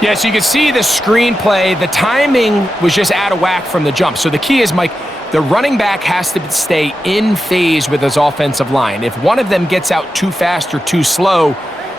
Yeah, so you can see the screenplay. The timing was just out of whack from the jump. So the key is, Mike, the running back has to stay in phase with his offensive line. If one of them gets out too fast or too slow,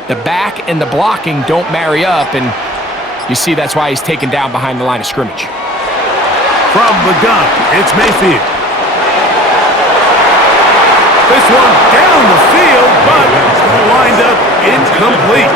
the back and the blocking don't marry up, and you see that's why he's taken down behind the line of scrimmage. From the gun, it's Mayfield. This one down the field, but lined up incomplete.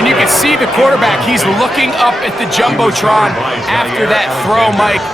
And you can see the quarterback, he's looking up at the Jumbotron after that throw, Mike.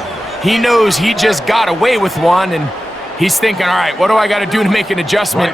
He knows he just got away with one, and he's thinking, all right, what do I got to do to make an adjustment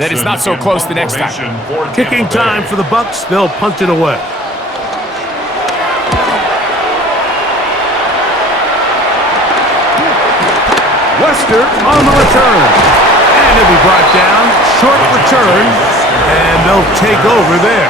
that it's not so close the next time? Kicking time for the Bucs. They'll punt it away. Wester on the return. And he'll be brought down. Short return. And they'll take over there.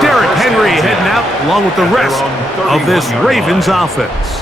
Derrick Henry heading out along with the rest of this Ravens offense.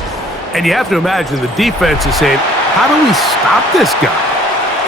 And you have to imagine the defense is saying, how do we stop this guy?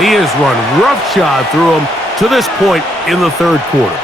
He has run roughshod through him to this point in the third quarter.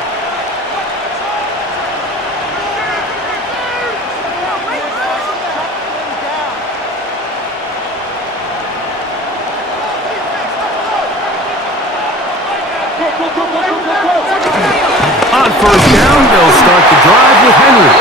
On first down, they'll start the drive with Henry.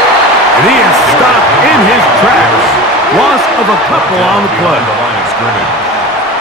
And he is stopped in his tracks. Loss of a couple on the play. The line of scrimmage.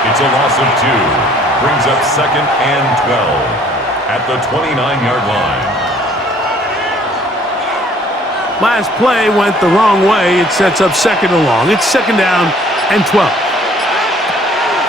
It's a loss of 2. Brings up 2nd and 12 at the 29-yard line. Last play went the wrong way. It sets up 2nd and long. It's 2nd down and 12.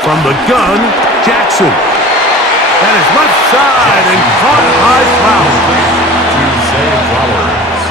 From the gun, Jackson. That is left side and caught by Flowers. To save Flowers.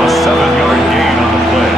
A 7-yard gain on the play.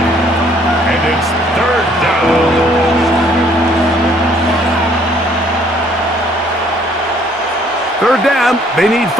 And it's 3rd down. Third down, they need 5.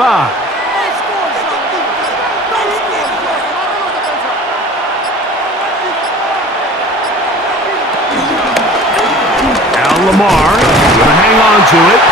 Now Lamar gonna hang on to it.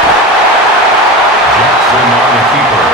Jackson on the keeper.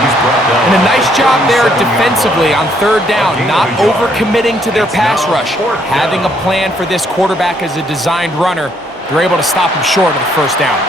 He's brought down. And a nice job there defensively on third down, not overcommitting to their pass rush. Having a plan for this quarterback as a designed runner, they're able to stop him short of the first down.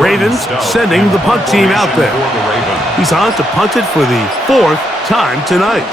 Ravens sending the punt team out there. He's on to punt it for the 4th time tonight.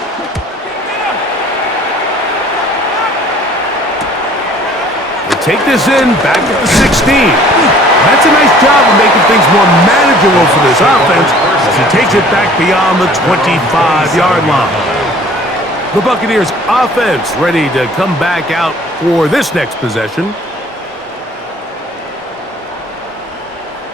They take this in back at the 16. That's a nice job of making things more manageable for this offense as he takes it back beyond the 25-yard line. The Buccaneers offense ready to come back out for this next possession.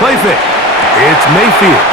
Play fake. It's Mayfield.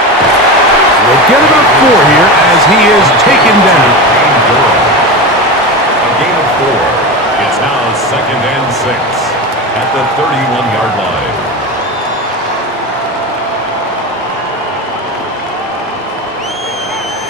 We'll get about 4 here as he is taken down. A gain of 4. It's now 2nd and 6 at the 31-yard line.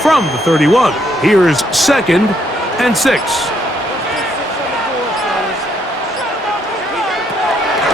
From the 31, here's 2nd and 6.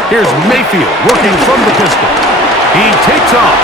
Here's Mayfield working from the pistol. He takes off.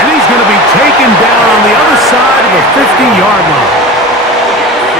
And he's going to be taken down on the other side of the 50-yard line.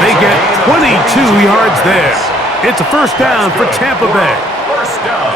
They get 22 yards there. It's a first down for Tampa Bay. First down.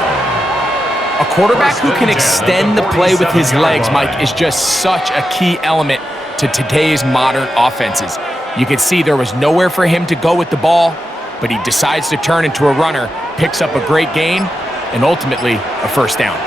A quarterback who can extend the play with his legs, Mike, is just such a key element to today's modern offenses. You can see there was nowhere for him to go with the ball, but he decides to turn into a runner, picks up a great gain, and ultimately a first down.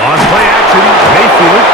On play action, Mayfield.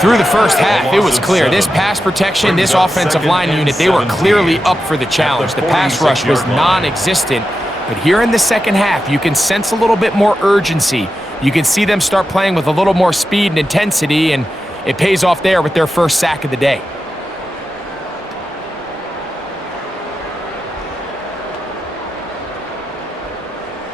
Through the first half, it was clear. This pass protection, this offensive line unit, they were clearly up for the challenge. The pass rush was non-existent. But here in the second half, you can sense a little bit more urgency. You can see them start playing with a little more speed and intensity, and it pays off there with their first sack of the day.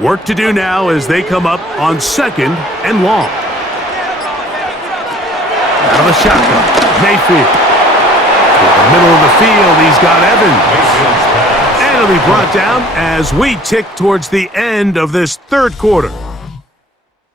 Work to do now as they come up on 2nd and long. Out of the shotgun, Mayfield. In the middle of the field, he's got Evans. And it'll be brought down as we tick towards the end of this third quarter.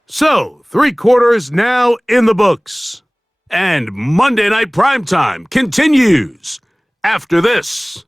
So, 3 quarters now in the books. And Monday Night Primetime continues after this.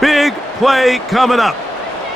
Big play coming up.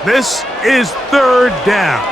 This is 3rd down.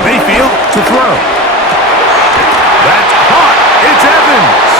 Mayfield to throw. That's caught. It's Evans.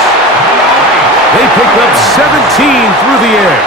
They pick up 17 through the air.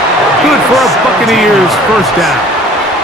Good for a Buccaneers first down.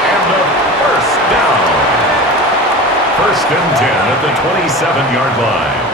And a first down. First and 10 at the 27-yard line.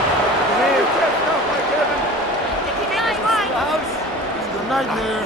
Nightmare.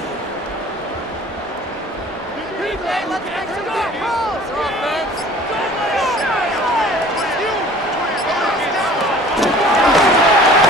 Let's make some good calls, offense.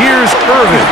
Here's Irvin.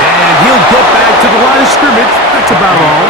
And he'll get back to the line of scrimmage. That's about all.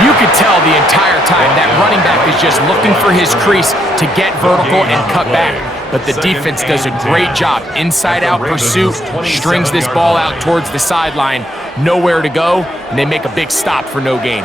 You could tell the entire time that running back is just looking for his crease to get vertical and cut back. But the defense does a great job. Inside-out pursuit, strings this ball out towards the sideline. Nowhere to go, and they make a big stop for no gain.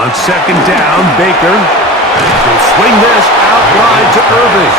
On second down, Baker will swing this out wide to Irvin.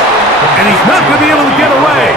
And he's not going to be able to get away.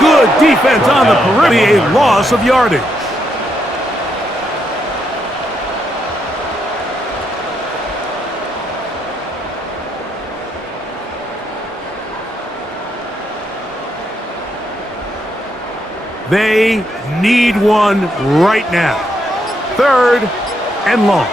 Good defense on the perimeter, a loss of yardage. They need one right now. Third and long.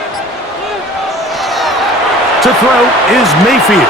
To throw is Mayfield.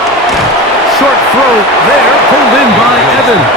Short throw there, pulled in by Evans.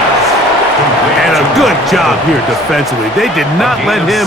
And a good job here defensively. They did not let him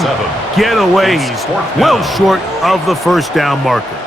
get away. He's well short of the first down marker.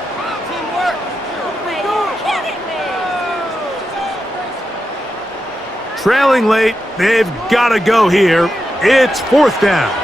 Trailing late, they've got to go here. It's fourth down.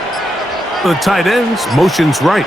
The tight ends motions right.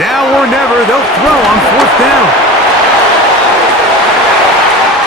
Now or never, they'll throw on fourth down.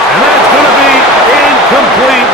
And that's going to be incomplete.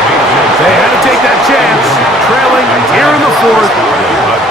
They had to take that chance. Trailing here in the fourth.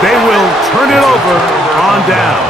They will turn it over on down.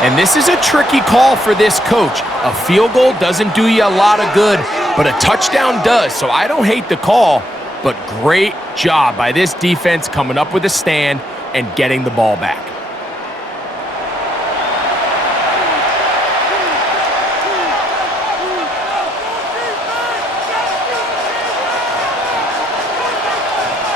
And this is a tricky call for this coach. A field goal doesn't do you a lot of good, but a touchdown does. So I don't hate the call, but great job by this defense coming up with a stand and getting the ball back.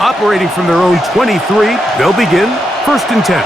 Operating from their own 23, they'll begin first and 10.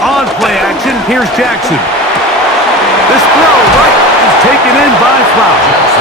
On play action, here's Jackson. This throw right is taken in by Flowers.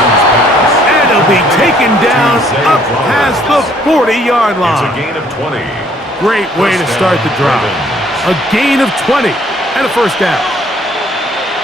And it'll be taken down up past the 40-yard line. It's a gain of 20. Great way to start the drive. A gain of 20 and a first down.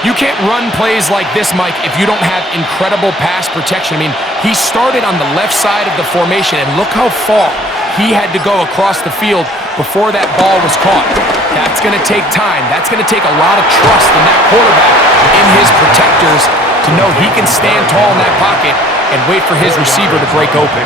You can't run plays like this, Mike, if you don't have incredible pass protection. I mean, he started on the left side of the formation, and look how far he had to go across the field before that ball was caught. That's going to take time. That's going to take a lot of trust in that quarterback, in his protectors, to know he can stand tall in that pocket and wait for his receiver to break open.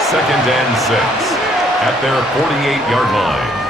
Second and 6 at their 48-yard line.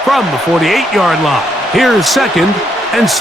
From the 48-yard line, here's second and 6.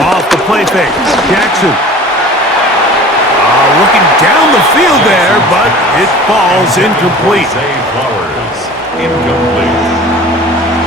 Off the play fake, Jackson. Looking down the field there, but it falls incomplete. Save Flowers, incomplete.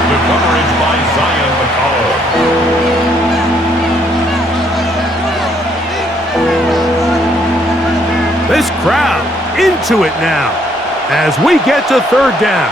The coverage by Zion McCollum. This crowd into it now as we get to third down.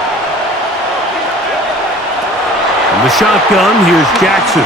From the shotgun, here's Jackson.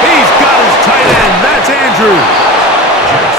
He's got his tight end. That's Andrews.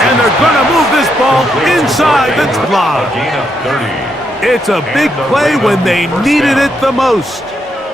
And they're going to move this ball inside the block. A gain of 30. It's a big play when they needed it the most.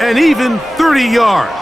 And even 30 yards.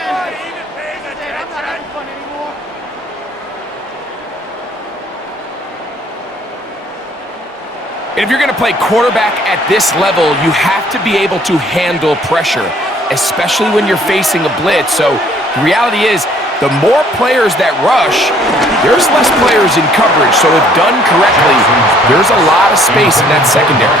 If you're going to play quarterback at this level, you have to be able to handle pressure, especially when you're facing a blitz. So the reality is, The more players that rush, there's less players in coverage. So if done correctly, there's a lot of space in that secondary.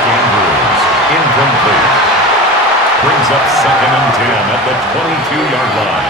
Incomplete. Brings up 2nd and 10 at the 22-yard line.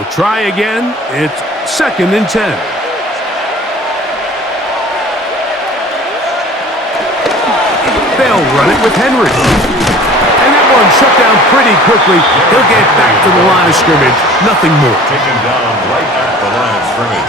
We'll try again. It's 2nd and 10. They'll run it with Henry. And that one shut down pretty quickly. He'll get back to the line of scrimmage. Nothing more. Taken down right at the line of scrimmage.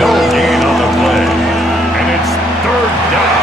No gain on the play. And it's 3rd down.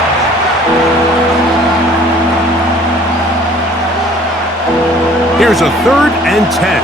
Here's a 3rd and 10.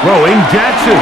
Throwing Jackson.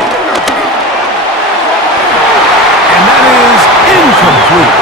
And that is incomplete.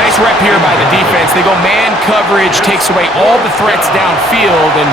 Nice rep here by the defense. They go man coverage, takes away all the threats downfield, and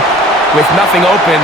with nothing open,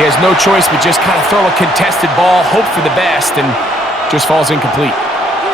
he has no choice but just kind of throw a contested ball, hope for the best, and just falls incomplete.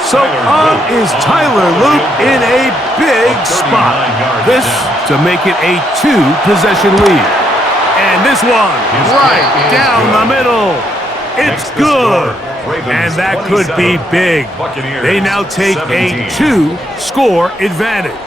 So up is Tyler Luke in a big spot. This to make it a 2-possession lead. And this one, right down the middle. It's good. And that could be big. They now take a 2-score advantage.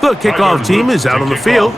The kickoff team is out on the field,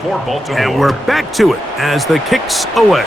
and we're back to it as the kick's away.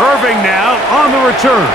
Irving now on the return,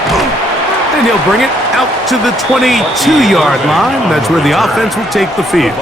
and he'll bring it out to the 22-yard line. That's where the offense will take the field.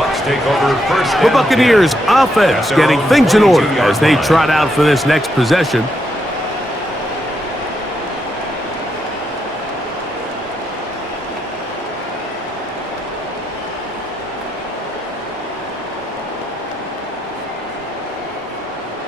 The Buccaneers offense getting things in order as they trot out for this next possession.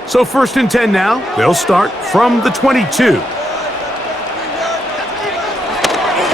So 1st and 10 now. They'll start from the 22.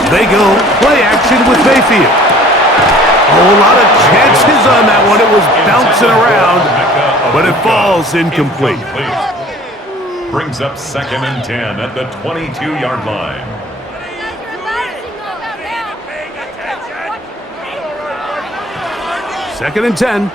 They go play action with Mayfield. A whole lot of chances on that one. It was bouncing around, but it falls incomplete. Brings up 2nd and 10 at the 22-yard line. 2nd and 10.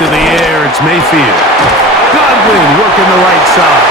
To the air, it's Mayfield. Godwin working the right side.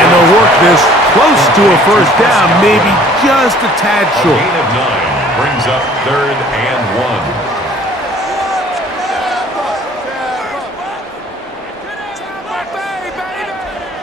And they'll work this close to a 1st down, maybe just a tad short. Gain of 9 brings up 3rd and 1.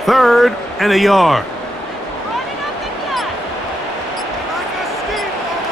3rd and a yard.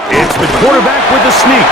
It's the quarterback with the sneak.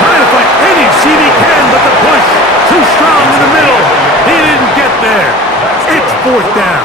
Trying to find any seam he can, but the push too strong in the middle. He didn't get there. It's 4th down.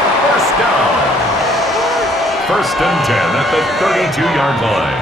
1st and 10 at the 32-yard line.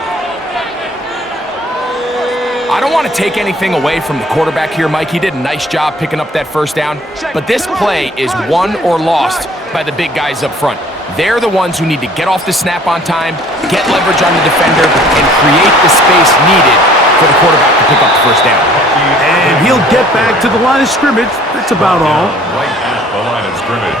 I don't want to take anything away from the quarterback here, Mike. He did a nice job picking up that 1st down. But this play is won or lost by the big guys up front. They're the ones who need to get off the snap on time, get leverage on the defender, and create the space needed for the quarterback to pick up the 1st down. And he'll get back to the line of scrimmage. That's about all. Right at the line of scrimmage.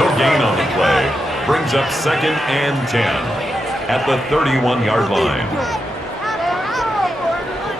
No gain on the play. Brings up 2nd and 10 at the 31-yard line.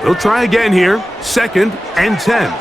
They'll try again here. 2nd and 10.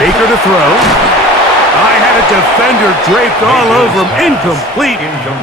Baker to throw. I had a defender draped all over him. Incomplete.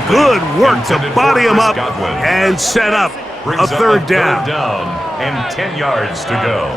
Good work to body him up and set up a 3rd down. 3rd down and 10 yards to go.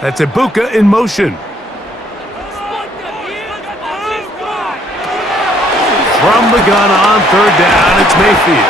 That's Ibuka in motion. From the gun on 3rd down, it's Mayfield.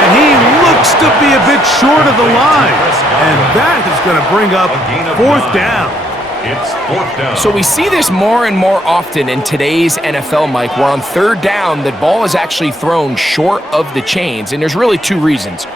And he looks to be a bit short of the line. And that is going to bring up fourth down. It's fourth down. So we see this more and more often in today's NFL, Mike, where on third down, the ball is actually thrown short of the chains. And there's really two reasons.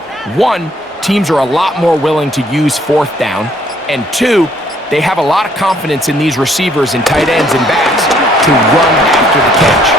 One, teams are a lot more willing to use fourth down. And two, they have a lot of confidence in these receivers and tight ends and backs to run after the catch.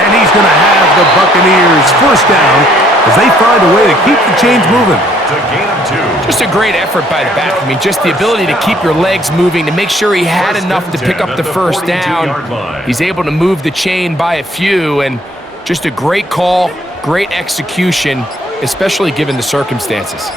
And he's going to have the Buccaneers first down as they find a way to keep the chains moving. To gain of 2. Just a great effort by the back. I mean, just the ability to keep your legs moving, to make sure he had enough to pick up the first down. He's able to move the chain by a few, and just a great call, great execution, especially given the circumstances.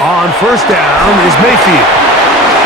On first down is Mayfield.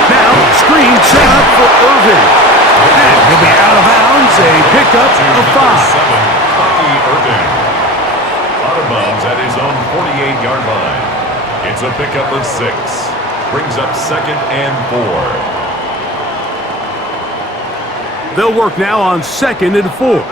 Now, screen set up for Irvin. And he'll be out of bounds, a pickup of 5. Out of bounds at his own 48-yard line. It's a pickup of 6. Brings up 2nd and 4. They'll work now on 2nd and 4.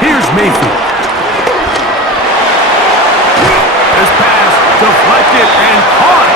Here's Mayfield. This pass deflected and caught.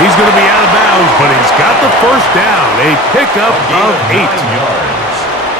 He's going to be out of bounds, but he's got the first down. A pickup of 8 yards.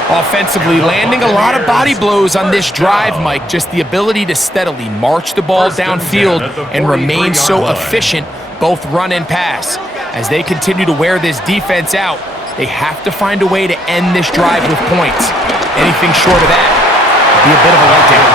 Offensively, landing a lot of body blows on this drive, Mike. Just the ability to steadily march the ball downfield and remain so efficient, both run and pass. As they continue to wear this defense out, they have to find a way to end this drive with points. Anything short of that would be a bit of a letdown.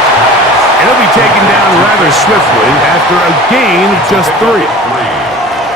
And he'll be taken down rather swiftly after a gain of just 3.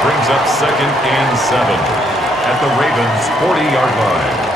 Brings up 2nd and 7 at the Ravens' 40-yard line.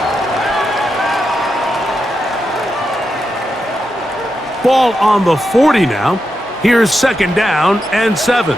Ball on the 40 now. Here's 2nd down and 7.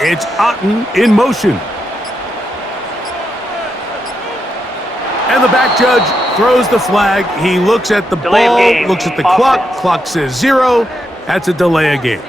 It's Otten in motion. And the back judge throws the flag. He looks at the Delay of ball, game. looks at the Offense. clock. Clock says 0. That's a delay of game.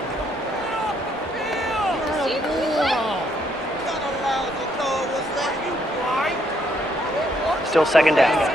Still 2nd down.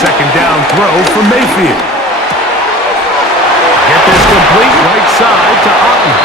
2nd down throw from Mayfield. Get this complete right side to Otten.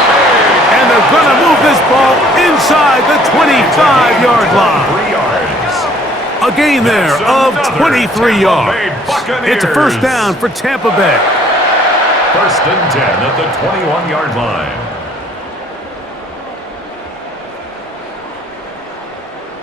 And they're going to move this ball inside the 25-yard line. 3 yards. A gain there of 23 yards. It's a first down for Tampa Bay. 1st and 10 at the 21-yard line.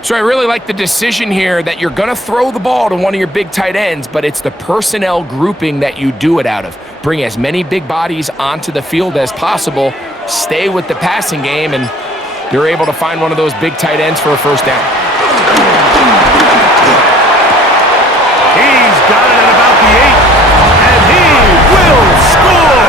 So I really like the decision here that you're going to throw the ball to one of your big tight ends, but it's the personnel grouping that you do it out of. Bring as many big bodies onto the field as possible, stay with the passing game, and you're able to find one of those big tight ends for a first down. He's got it at about the 8, and he will score.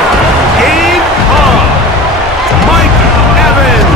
Game on. Mike Evans.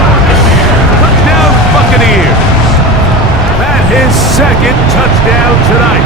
Touchdown Buccaneers. His 2nd touchdown tonight.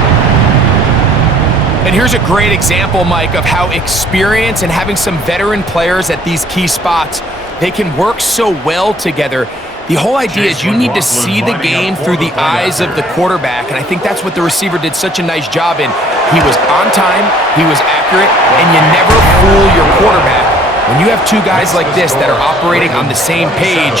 And here's a great example, Mike, of how experience and having some veteran players at these key spots, they can work so well together. The whole idea is you need to see the game through the eyes of the quarterback, and I think that's what the receiver did such a nice job in. He was on time, he was accurate, and you never fool your quarterback. When you have two guys like this that are operating on the same page,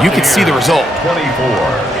you can see the result. 24.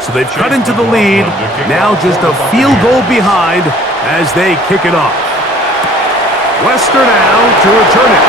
So they've cut into the lead, now just a field goal behind as they kick it off. Wester now to return it.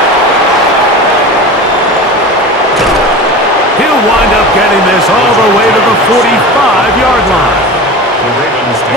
He'll wind up getting this all the way to the 45-yard line.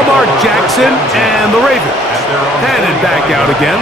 Lamar Jackson and the Ravens headed back out again.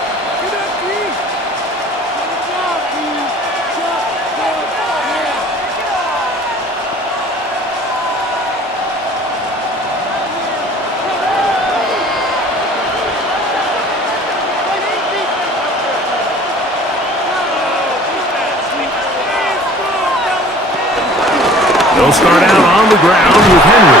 They'll start out on the ground with Henry.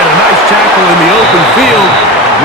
And a nice tackle in the open field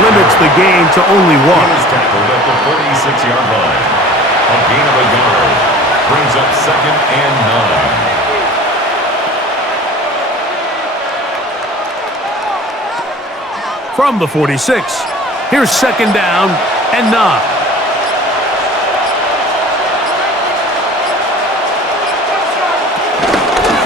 limits the gain to only one. He was tackled at the 46-yard line. A gain of a yard brings up 2nd and 9. From the 46, here's 2nd down and 9.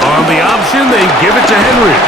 On the option, they give it to Henry.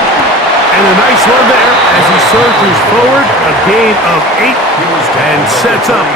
And a nice run there as he surges forward, a gain of 8, and sets up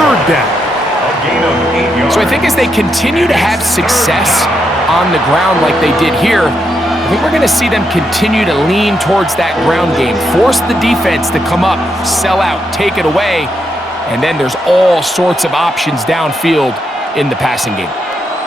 3rd down. A gain of 8 yards. So I think as they continue to have success on the ground like they did here, I think we're going to see them continue to lean towards that ground game, force the defense to come up, sell out, take it away, and then there's all sorts of options downfield in the passing game.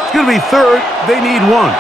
It's going to be 3rd. They need 1.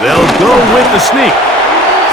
They'll go with the sneak.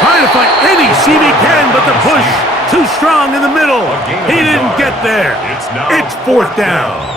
Trying to find any seam he can, but the push too strong in the middle. He didn't get there. It's 4th down.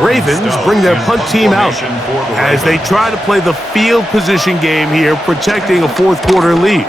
Ravens bring their punt team out as they try to play the field position game here, protecting a 4th quarter lead.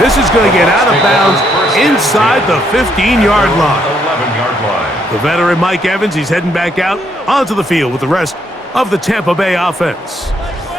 This is going to get out of bounds inside the 15-yard line. 11-yard line. The veteran Mike Evans, he's heading back out onto the field with the rest of the Tampa Bay offense.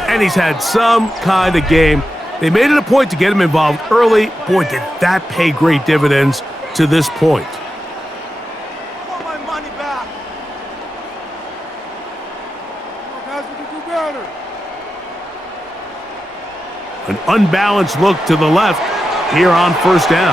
And he's had some kind of game. They made it a point to get him involved early. Boy, did that pay great dividends to this point. An unbalanced look to the left here on 1st down.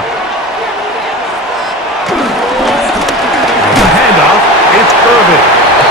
The handoff, it's Irvin.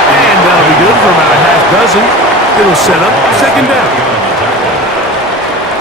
And that'll be good for about a half dozen. It'll set up 2nd down.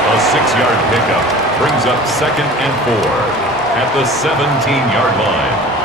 A 6-yard pickup brings up 2nd and 4 at the 17-yard line.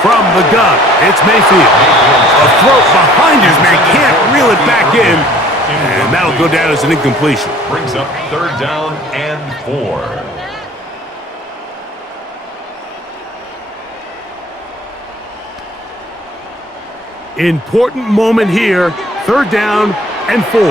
From the gun, it's Mayfield. A throw behind his man, can't reel it back in. And that'll go down as an incompletion. Brings up 3rd down and 4. Important moment here, 3rd down and 4.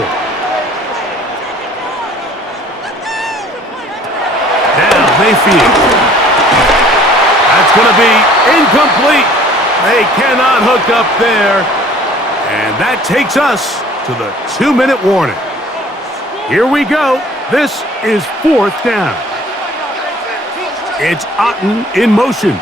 Now Mayfield. That's going to be incomplete. They cannot hook up there. And that takes us to the 2-minute warning. Here we go. This is 4th down. It's Otten in motion.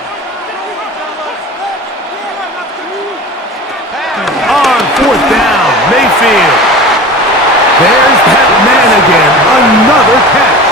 On 4th down, Mayfield. There's that man again. Another catch.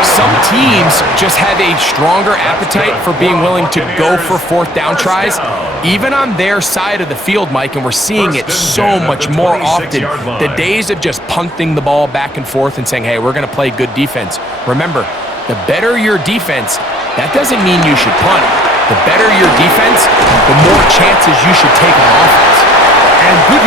Some teams just have a stronger appetite for being willing to go for 4th down tries, even on their side of the field, Mike, and we're seeing it so much more often. The days of just punting the ball back and forth and saying, hey, we're going to play good defense. Remember, the better your defense, that doesn't mean you should punt. The better your defense, the more chances you should take on offense. And good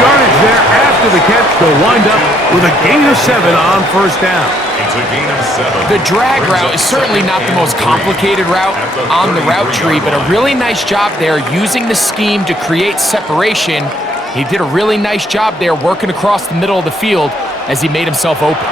yardage there after the catch. They'll wind up with a gain of 7 on 1st down. It's a gain of 7. The drag route is certainly not the most complicated route on the route tree, but a really nice job there using the scheme to create separation. He did a really nice job there working across the middle of the field as he made himself open.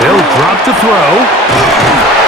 They'll drop to throw.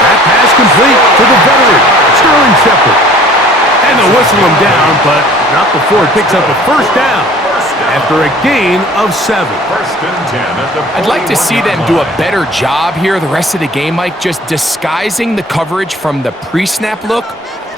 That pass complete to the veteran, Sterling Shepard. And they'll whistle him down, but not before it picks up a 1st down after a gain of 7. 1st and 10 at the I'd like to see them do a better job here the rest of the game, Mike, just disguising the coverage from the pre-snap look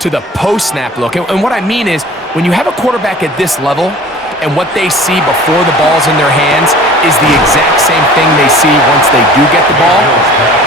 to the post-snap look. And what I mean is, when you have a quarterback at this level and what they see before the ball's in their hands is the exact same thing they see once they do get the ball,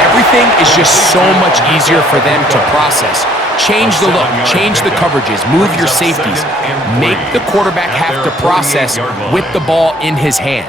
everything is just so much easier for them to process. Change the look, change the coverages, move your safeties. Make the quarterback have to process with the ball in his hand.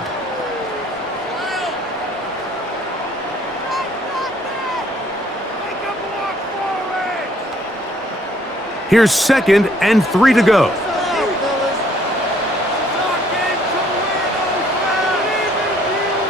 Here's 2nd and 3 to go.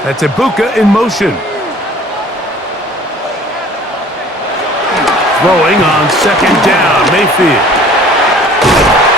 That's Ibuka in motion. Throwing on 2nd down, Mayfield.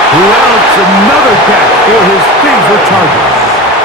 Who else? Another catch for his favorite target.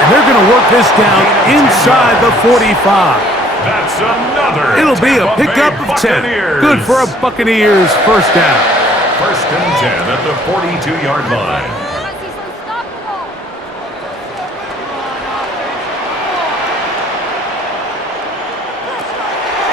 And they're going to work this down inside the 45. That's another. It'll be a pickup of 10. Good for a Buccaneers first down. 1st and 10 at the 42-yard line.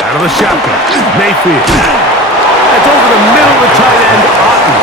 Out of the shotgun, Mayfield. That's over the middle of the tight end, Otten.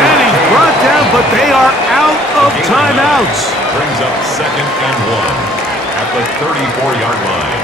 And he's brought down, but they are out of timeouts. Brings up 2nd and 1 at the 34-yard line.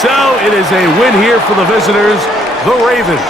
So it is a win here for the visitors, the Ravens.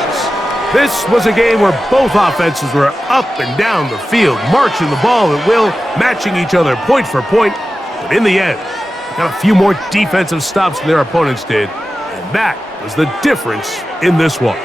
This was a game where both offenses were up and down the field, marching the ball at will, matching each other point for point. But in the end, they got a few more defensive stops than their opponents did, and that was the difference in this one.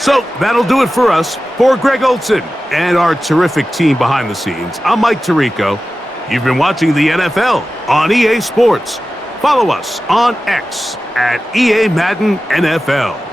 So that'll do it for us. For Greg Olson and our terrific team behind the scenes, I'm Mike Tirico. You've been watching the NFL on EA Sports. Follow us on X at EA Madden NFL.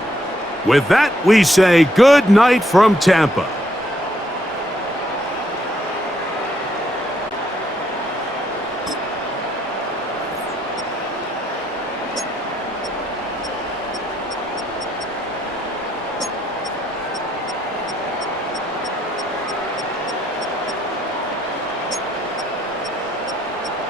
With that, we say good night from Tampa.